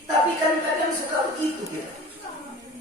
tapi kadang-kadang suka begitu kita.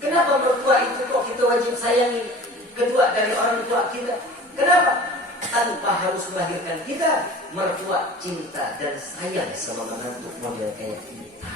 Kenapa mertua itu kok kita wajib sayangi? Kedua dari orang tua kita. Kenapa? Tanpa harus melahirkan kita, mertua cinta dan sayang sama menantu model kayak kita.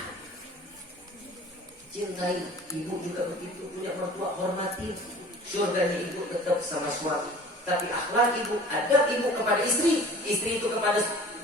Cintai, ibu juga begitu, punya mertua hormati. Surganya ibu tetap sama suami. Tapi akhlak ibu, adab ibu kepada istri itu kepada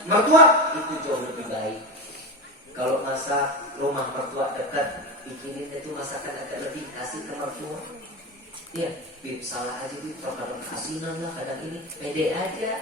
mertua, itu jauh lebih baik. Kalau masak rumah mertua dekat, bikinin itu masakan agak lebih, kasih ke mertua. Ya, Bib, salah aja Bib, kadang kasinan lah, kadang ini, pede aja.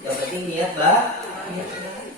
Yang penting niat niat baik.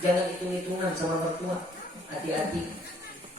Jangan hitung-hitungan sama mertua. Hati-hati.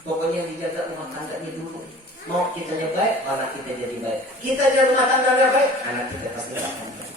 Pokoknya dijaga rumah tangganya dulu. Mau kitanya baik, anak kita jadi baik. Kita jadi rumah tangganya baik, anak kita pasti akan baik.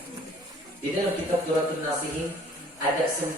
Di dalam kitab Duratun Nasihin ada 9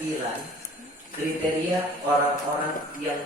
kriteria orang-orang yang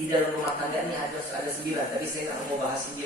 di dalam rumah tangga ini ada 9. Tapi saya nggak mau bahas 9.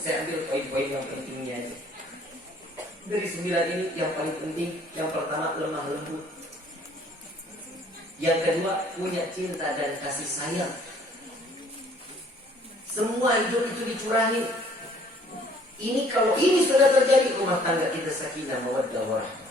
Saya ambil poin-poin yang pentingnya aja. Dari 9 ini yang paling penting, yang pertama lemah lembut. Yang kedua punya cinta dan kasih sayang. Semua hidup itu dicurahin. Ini kalau ini sudah terjadi, rumah tangga kita sakinah mawaddah warahmah.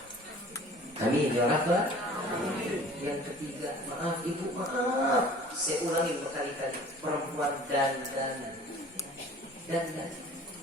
Amin ya rabbal alamin. Yang ketiga, maaf ibu, maaf. Saya ulangi berkali-kali, perempuan dan.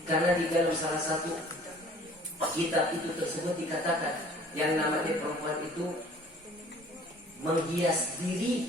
Karena di dalam salah satu kitab itu tersebut dikatakan yang namanya perempuan itu menghias diri,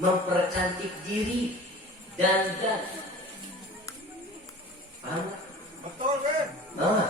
mempercantik diri, dan. Paham? Betul kan? Nah,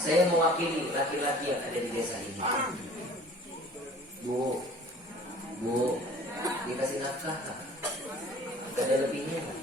Saya mewakili laki-laki yang ada di desa ini. Bu, dikasih nafkah tak? Ada lebihnya nggak?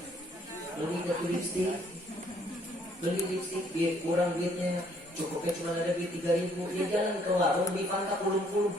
Beli lipstick, biar kurang duitnya, cukupnya cuma ada duit 3.000. Dia jalan ke warung beli Fanta kulum-kulum.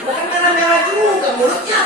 Bukan karena merah juga mulutnya.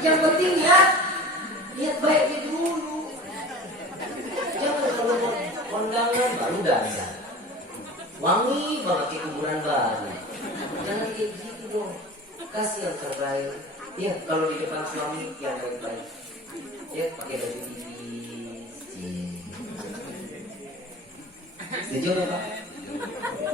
Yang penting ya, lihat baiknya dulu. Jangan kalau kondangan baru dandan, wangi banget di kuburan baru. Jangan kayak gitu dong. Kasih yang terbaik. Ya kalau di depan suami yang baik-baik. Ya pakai baju tipis. Setuju nggak Pak?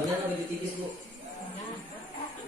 Punya nggak baju tipis Bu?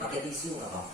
Pakai tisu nggak Pak?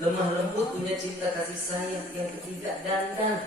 Lemah lembut, punya cinta kasih sayang. Yang ketiga, dandan.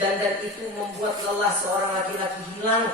Dandan itu membuat lelah seorang laki-laki hilang.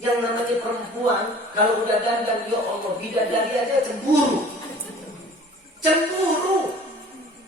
Yang namanya perempuan, kalau udah dandan, ya Allah, bidadari aja cemburu.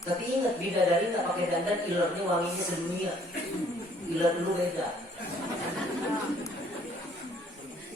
Tapi ingat, bidadari nggak pakai dandan, ilernya wanginya sedunia. Iler dulu beda.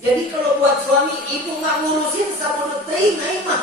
Jadi kalau buat suami, ibu nggak ngurusin sama detik naimah.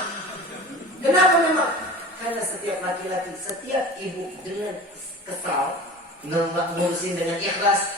Kenapa memang? Karena setiap laki-laki, setiap ibu dengan kesal, nggak ngurusin dengan ikhlas,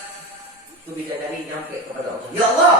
itu bidadari nyampe kepada Allah. Ya Allah,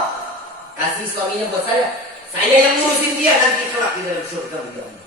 kasih suaminya buat saya yang ngurusin dia nanti kelak di dalam surga. Ya Allah.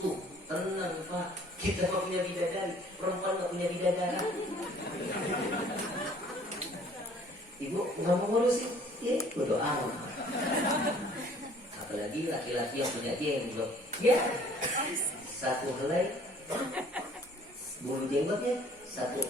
Tuh, tenang Pak, kita nggak punya bidadari, perempuan nggak punya bidadari. Ibu nggak mau ngurusin, ya berdoa. Apalagi laki-laki yang punya jenggot, ya satu helai bulu jenggotnya, satu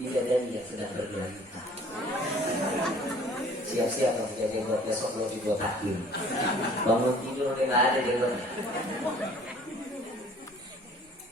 bidadari yang sedang berdualita. Siap-siap yang punya jenggot, besok lo juga takdir. Bangun tidur udah nggak ada jenggotnya.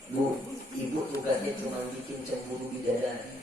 Bu, ibu tugasnya cuma bikin cemburu bidadari,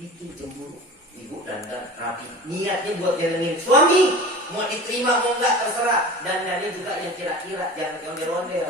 bikin cemburu. Ibu dandan rapi, niatnya buat nyenengin suami, mau diterima mau enggak terserah. Dandannya juga yang kira-kira, jangan ondel-ondel.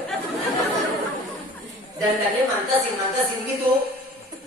Dandannya mantasin gitu.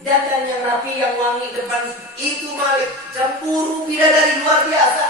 Dandan yang rapi, yang wangi depan itu malah cemburu bidadari luar biasa.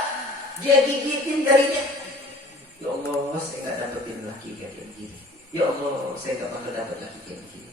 Dia gigitin jarinya. Ya Allah, saya nggak dapetin laki kayak begini. Ya Allah, saya nggak bakal dapet laki kayak begini.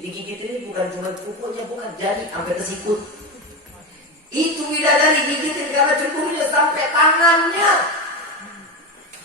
Digigitin ini bukan cuma kukunya, bukan jari sampai tersikut. Itu bidadari gigitin karena cemburunya sampai tangannya.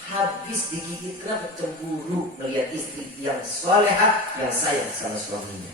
Habis digigit, kenapa? Cemburu melihat istri yang salehah, yang sayang sama suaminya.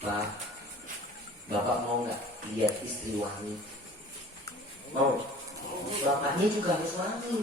Pak, Bapak mau nggak lihat istri wangi? Mau? Bapaknya juga harus wangi.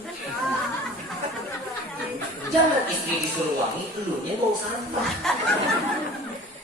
Jangan istri disuruh wangi, elunya bau sampah.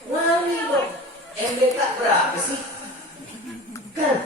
Wangi dong. MBK berapa sih? Kan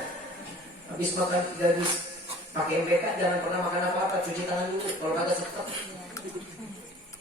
habis makan gadis pakai MBK, jangan pernah makan apa-apa, cuci tangan dulu. Kalau kagak sepet,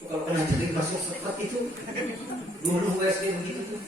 kalau kena jari masuk sepet itu. Dulu SD begitu tuh.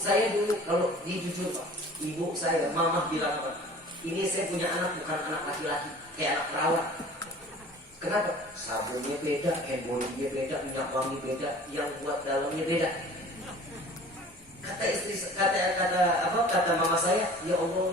Saya dulu kalau jujur Pak, ibu saya, mama bilang apa? Ini saya punya anak bukan anak laki-laki, kayak anak perawat. Kenapa? Sabunnya beda, handballnya beda, minyak wangi beda, yang buat dalamnya beda. Kata mama saya, ya Allah,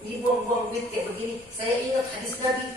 ini buang-buang duit kayak begini. Saya ingat hadis Nabi,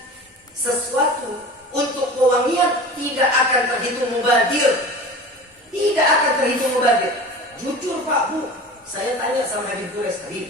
sesuatu untuk pewangian tidak akan terhitung mubadir. Tidak akan terhitung mubadir. Jujur Pak Bu, saya tanya sama Habib Quraisy tadi,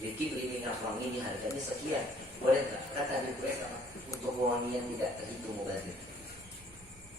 Riki beli minyak wangi ini harganya sekian, boleh nggak? Kata Habib Quraisy apa? Untuk pewangian tidak terhitung mubadir.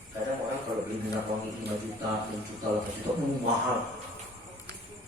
Kadang orang kalau beli minyak wangi 5 juta, 6 juta, 8 juta, mahal.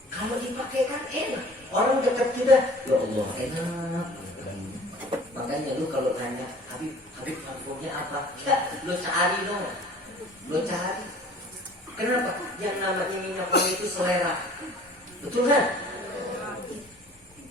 Kalau dipakai kan enak. Orang dekat kita, ya Allah enak. Makanya lu kalau nanya, Habib parfumnya apa? Ya, lu cari dong. Lu cari. Kenapa? Yang namanya minyak wangi itu selera. Betul kan?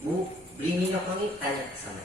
Bu, beli minyak wangi, tanya sama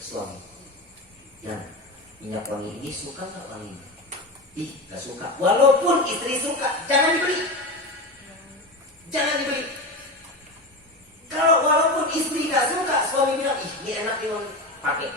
suami. Dan minyak wangi ini suka nggak wangi? Ih, nggak suka. Walaupun istri suka, jangan dibeli. Jangan dibeli. Kalau walaupun istri gak suka, suami bilang, ih ini enak nih pakai.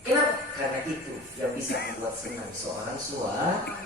Kenapa? Karena itu yang bisa membuat senang seorang suami.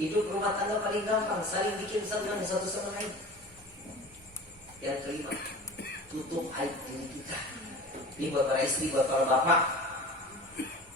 Hidup rumah tangga paling gampang, saling bikin senang satu sama lain. Yang kelima, tutup aib diri kita. Ini buat para istri, buat para bapak.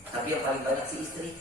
Tapi yang paling banyak si istri.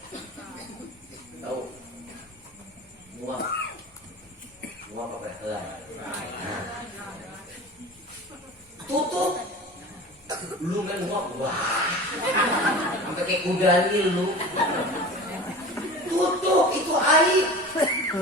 Tahu? Muak apa ya? Tutup. Lu kan muak, wah. Sampai kayak kuda lu. Tutup, itu aib.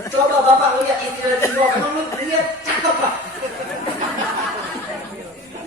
Coba bapak lihat istri lagi muak, emang lu lihat cakep pak.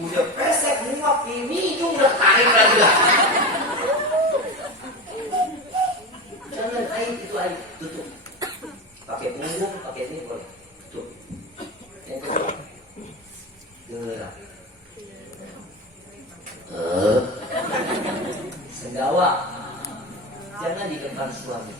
Udah pesek muak, ini itu udah tarik lagi lah. Jangan aib, itu aib. Tutup. Pakai punggung, pakai ini boleh. Tutup. Yang kedua, gerak. Sendawa. Jangan di depan suami.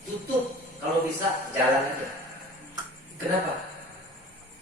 Tutup, kalau bisa jalan aja. Kenapa?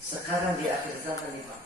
Sekarang di akhir zaman nih Pak,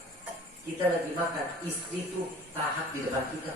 kita lagi makan, istri itu tahap di depan kita.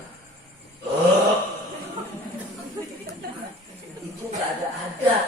Itu nggak ada adat,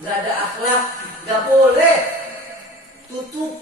nggak ada akhlak, nggak boleh. Tutup,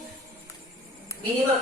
minimal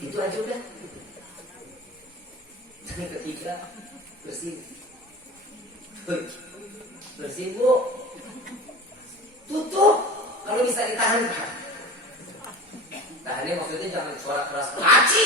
itu aja udah. Yang ketiga, bersih. Bersih bu. Tutup. Kalau bisa ditahan. Tahannya maksudnya jangan suara keras. Laci.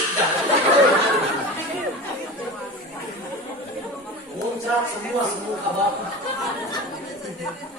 Muncrat semua kabar.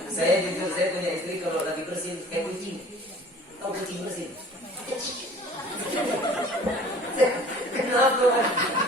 Saya jujur, saya punya istri kalau lagi bersin kayak kucing. Tahu kucing bersin? Kenapa?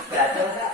Gatel nggak?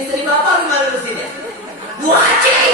Istri bapak gimana bersinnya? Wajib.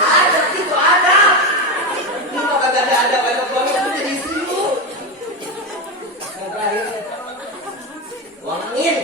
Ada itu ada. Ini mah kagak ada suami aku jadi istri lu. Yang terakhir, buang angin,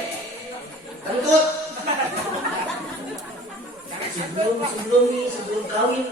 kentut. Sebelum kawin,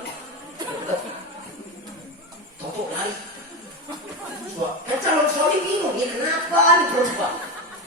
totok lari. Kan calon suami bingung, ini kenapa nih perempuan?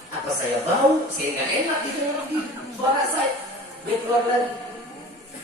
Apa saya bau? Saya nggak enak gitu lagi. Suara saya, dia keluar lagi.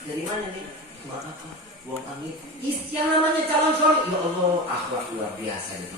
Dari mana nih? Maaf, buang angin. Yang namanya calon suami, ya Allah, akhlak luar biasa nih.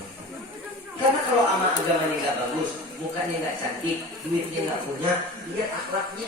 Karena kalau ama agamanya nggak bagus, mukanya nggak cantik, duitnya nggak punya, lihat akhlaknya.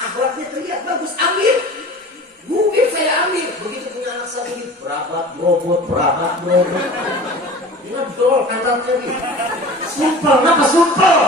Akhlaknya terlihat bagus, ambil. Mobil saya ambil. Begitu punya anak satu ini, berabat, brobot. Ini betul kantornya nih. Sumpel, kenapa sumpel?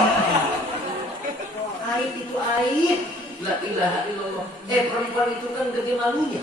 Aib itu aib. La ilaha illallah. Perempuan itu kan gede malunya.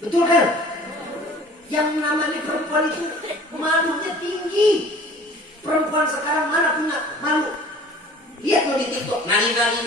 Betul kan? Yang namanya perempuan itu malunya tinggi. Perempuan sekarang mana punya malu? Lihat lo di TikTok, nari-nari,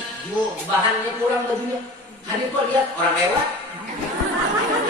bahannya kurang bajunya. Hadir kok lihat orang lewat.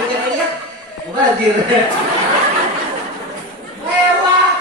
Lihat, mubazir. Lewat.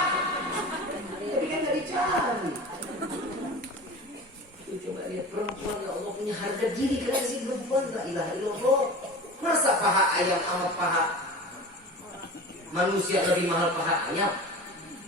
Tapi kan nggak dicari. Coba lihat perempuan, ya Allah punya harga diri. Kenapa sih perempuan? La ilaha illallah. Masa paha ayam sama paha manusia lebih mahal paha ayam?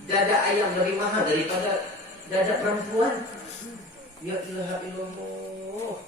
Dada ayam lebih mahal daripada dada perempuan? Ya ilaha illallah.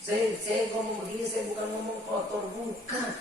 Saya ngomong begini, saya bukan ngomong kotor, bukan.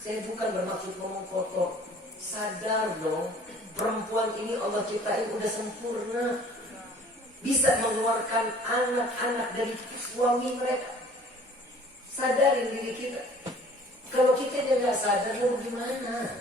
Saya bukan bermaksud ngomong kotor. Sadar dong, perempuan ini Allah ciptain udah sempurna. Bisa mengeluarkan anak-anak dari suami mereka. Sadarin diri kita. Kalau kita nggak sadar, mau gimana?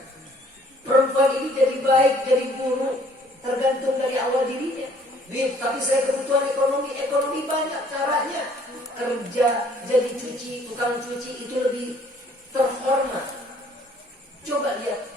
Perempuan ini jadi baik, jadi buruk, tergantung dari awal dirinya. Tapi saya kebutuhan ekonomi banyak caranya. Kerja, jadi cuci, tukang cuci itu lebih terhormat. Coba lihat,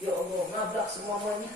ya Allah, nabrak semuanya.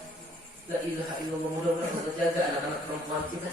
La ilaha illallah, mudah-mudahan Allah jaga anak-anak perempuan kita.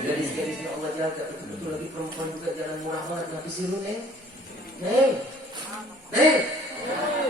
Gadis-gadisnya Allah jaga. Betul lagi perempuan juga jangan murah banget. Tapi sih lu Neng,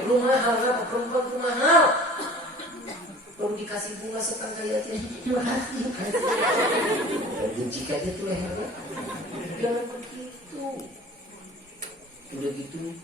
lu mahal apa? Perempuan itu mahal. Baru dikasih bunga setengah aja. Terima kasih. Buncik aja tuh lehernya. Jangan begitu. Udah gitu,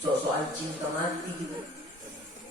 sok-sokan cinta mati gitu.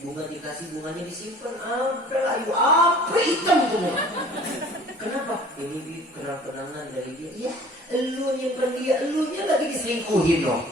Bunga dikasih, bunganya disimpan. Apa hitam tuh. Kenapa? Ini kenang-kenangan dari dia. Ya, lu nyimpen dia, elunya lagi diselingkuhin dong.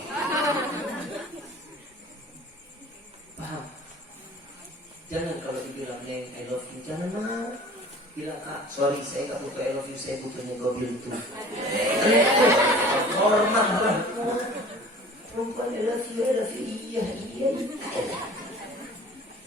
Paham? Jangan kalau dibilang Neng, I love you, jangan marah. Bilang, sorry, saya nggak butuh I love you, saya butuhnya gobil itu. Hormat perempuan. Perempuan I love you, iya.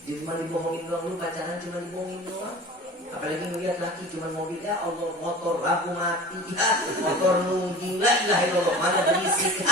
Dia cuma dibohongin doang, lu pacaran cuma dibohongin doang. Apalagi ngeliat laki cuma mobil, ya Allah, motor aku mati, ya motor nungging, la ilaha illallah, mana berisik.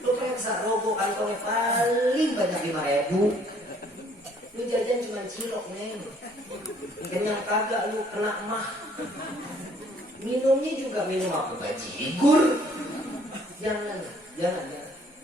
Lu pengen sarogo kantongnya paling banyak 5.000. Lu jajan cuma cilok, Neng. Kenyang kagak lu kena mah. Minumnya juga minum apa bajigur. Jangan.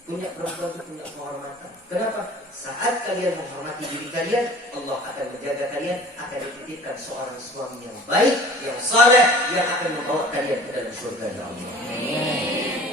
Punya perempuan itu punya kehormatan. Kenapa? Saat kalian menghormati diri kalian, Allah akan menjaga kalian, akan dititipkan seorang suami yang baik, yang saleh, yang akan membawa kalian ke dalam surga ya Allah.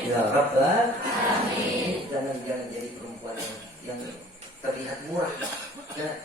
Ya Rabbal Alamin. Jangan jadi perempuan yang terlihat murah. Ya,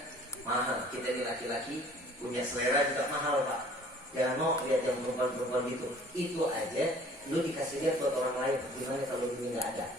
mahal. Kita ini laki-laki punya selera juga mahal, Pak. Jangan mau lihat yang perempuan-perempuan itu. Itu aja lu dikasih lihat buat orang lain. Gimana kalau duit nggak ada?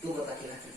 Itu buat laki-laki.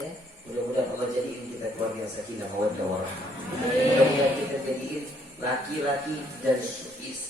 Ya, mudah-mudahan Allah jadiin kita keluarga yang sakinah mawaddah warahmah. Mudah-mudahan kita jadiin laki-laki dan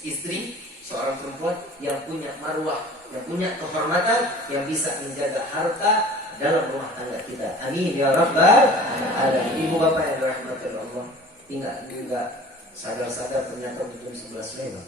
istri seorang perempuan yang punya marwah, yang punya kehormatan, yang bisa menjaga harta dalam rumah tangga kita. Amin ya rabbal alamin. Ibu bapak yang dirahmati Allah, tinggal sadar-sadar ternyata jam 11 lewat.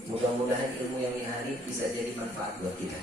Mudah-mudahan ilmu yang di hari bisa jadi manfaat buat kita.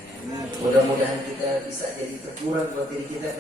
Mudah-mudahan kita bisa jadi terkurang buat diri kita,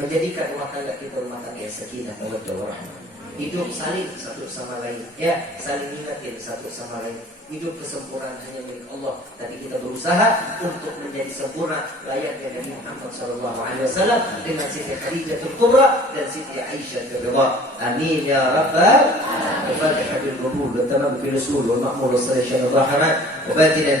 menjadikan rumah tangga kita rumah tangga yang sakinah mawaddah warahmah. Hidup saling satu sama lain, ya, saling ingatin satu sama lain. Hidup kesempurnaan hanya milik Allah. Tapi kita berusaha untuk menjadi sempurna layaknya Nabi Muhammad SAW dengan Siti Khadijah Kubra dan Siti Aisyah Ridha. Amin ya rabbal alamin. Al-Fatihah bil qabul wa tamam fil usul wal ma'mul sallallahu alaihi wa batinan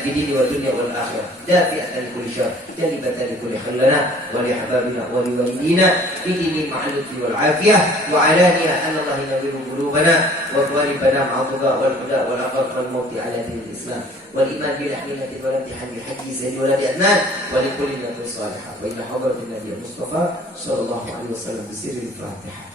fi dini wa dunya wal akhirah. Dafi'atan li kulli syarr, jalibatan li kulli khallana wa li hababina wa li walidina fi dini ma'al wal afiyah wa alaniyah anna Allah yunawwiru qulubana wa qalibana ma'adha wal huda wal aqab wal mauti ala الإسلام والإيمان بالحميمة والامتحان بحج سيد ولد أدنان ولكل نبي صالحة وإلى حضرة النبي المصطفى صلى الله عليه وسلم بسر الفاتحة.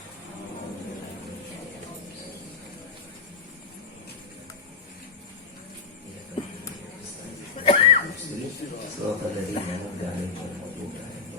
صراط الذين أنعمت عليهم غير المغضوب عليهم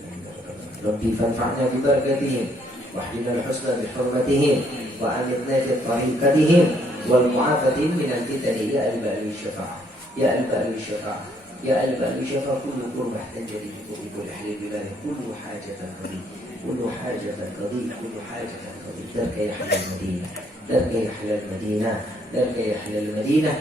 ولا الضالين. ربي فانفعنا ببركتهم واحلنا الحسنى بحرمتهم وأمتنا في طريقتهم والمعافاة من الفتن يا الباء الشفاعة يا الباء الشفاعة يا الباء الشفاعة كل قرب احتج بكل حليل بباله كل حاجة قضي كل حاجة قضي كل حاجة قضي درك يحلى المدينة درك يحلى المدينة درك يحلى المدينة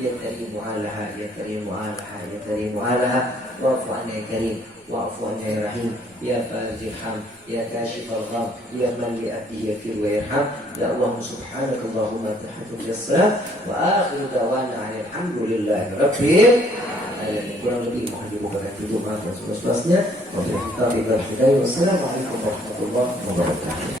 يا كريم عالها يا كريم عالها يا كريم عالها واعف عنا يا كريم واعف عنا يا رحيم يا فارج الحم يا كاشف الغم يا من لأبيه يغفر ويرحم يا الله سبحانك اللهم تحفظ الصلاة وآخر دعوانا عن الحمد لله رب العالمين. Kurang lebih mohon dibukakan pintu maaf dan seluas-luasnya. Wabillahi hidayah. Wassalamualaikum warahmatullahi wabarakatuh.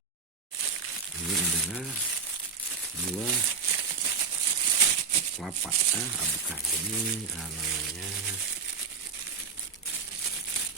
Ini adalah buah kelapa, bukan, ini namanya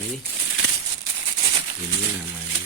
ini namanya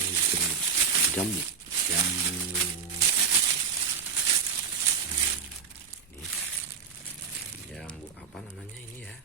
jambu ini jambu apa namanya ini ya,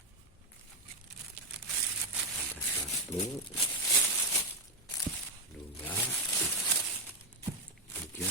ada 1 2 3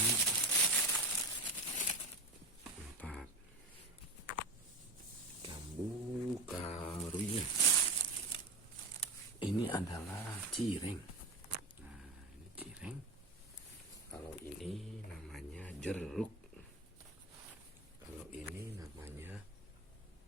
4 jambu karunya. Ini adalah cireng. Nah, ini cireng. Kalau ini namanya jeruk. Kalau ini namanya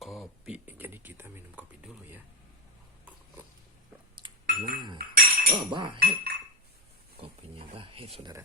kopi. Jadi kita minum kopi dulu ya. Nah, oh bahe. Kopinya bahe, saudara.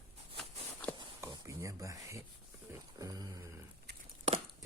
Kopinya bahe.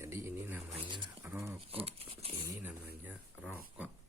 Jadi ini namanya rokok. Ini namanya rokok.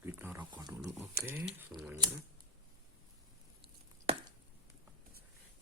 Kita rokok dulu, oke, semuanya.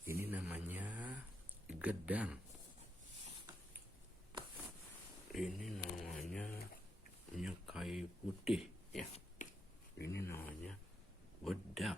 Ini namanya gedang. Ini namanya menyekai putih ya. Ini namanya bedak.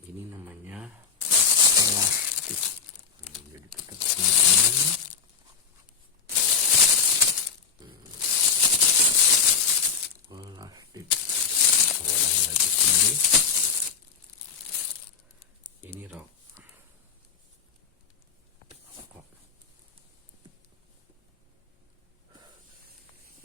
Ini namanya plastik. Jadi kita sini plastik. Orang lagi sini. Ini rok.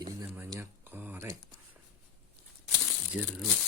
Ini namanya korek. Jeruk.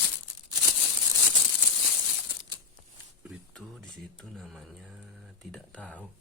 Itu di situ namanya tidak tahu.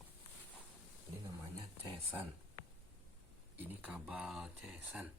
Ini namanya cesan. Ini kabel cesan.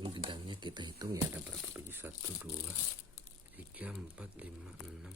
Ini gedangnya kita hitung ya, ada berapa biji? 1, 2, 3, 4, 5, 6.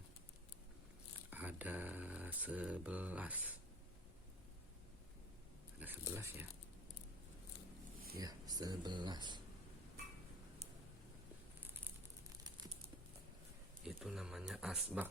Ada 11. Ada 11 ya. Ya, 11. Itu namanya asbak.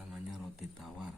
Namanya roti tawar.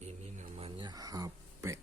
Ini namanya HP.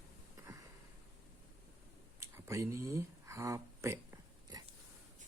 Apa ini? HP ya.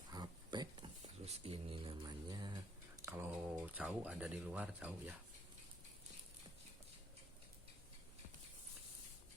HP. Terus ini namanya, kalau cau ada di luar, cau ya.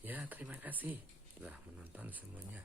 Ya, terima kasih telah menonton semuanya.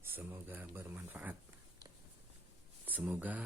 Semoga bermanfaat. Semoga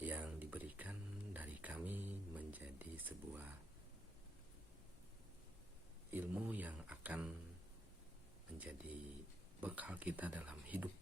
yang diberikan dari kami menjadi sebuah ilmu yang akan menjadi bekal kita dalam hidup.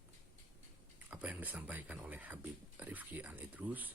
Apa yang disampaikan oleh Habib Rifki Al-Idrus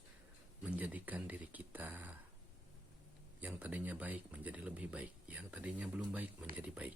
menjadikan diri kita yang tadinya baik menjadi lebih baik, yang tadinya belum baik menjadi baik,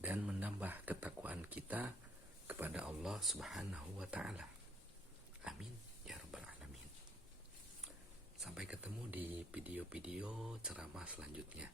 dan menambah ketakwaan kita kepada Allah Subhanahu wa Ta'ala. Amin ya rabbal alamin. Sampai ketemu di video-video ceramah selanjutnya.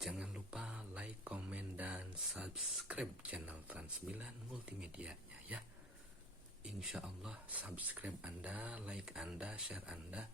Jangan lupa like, komen, dan subscribe channel Trans 9 Multimedianya ya. Insya Allah subscribe Anda, like Anda, share Anda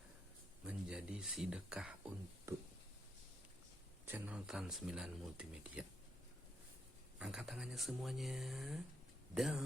menjadi sedekah untuk channel Trans 9 Multimedia. Angkat tangannya semuanya. Dan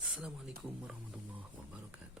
Assalamualaikum warahmatullahi wabarakatuh.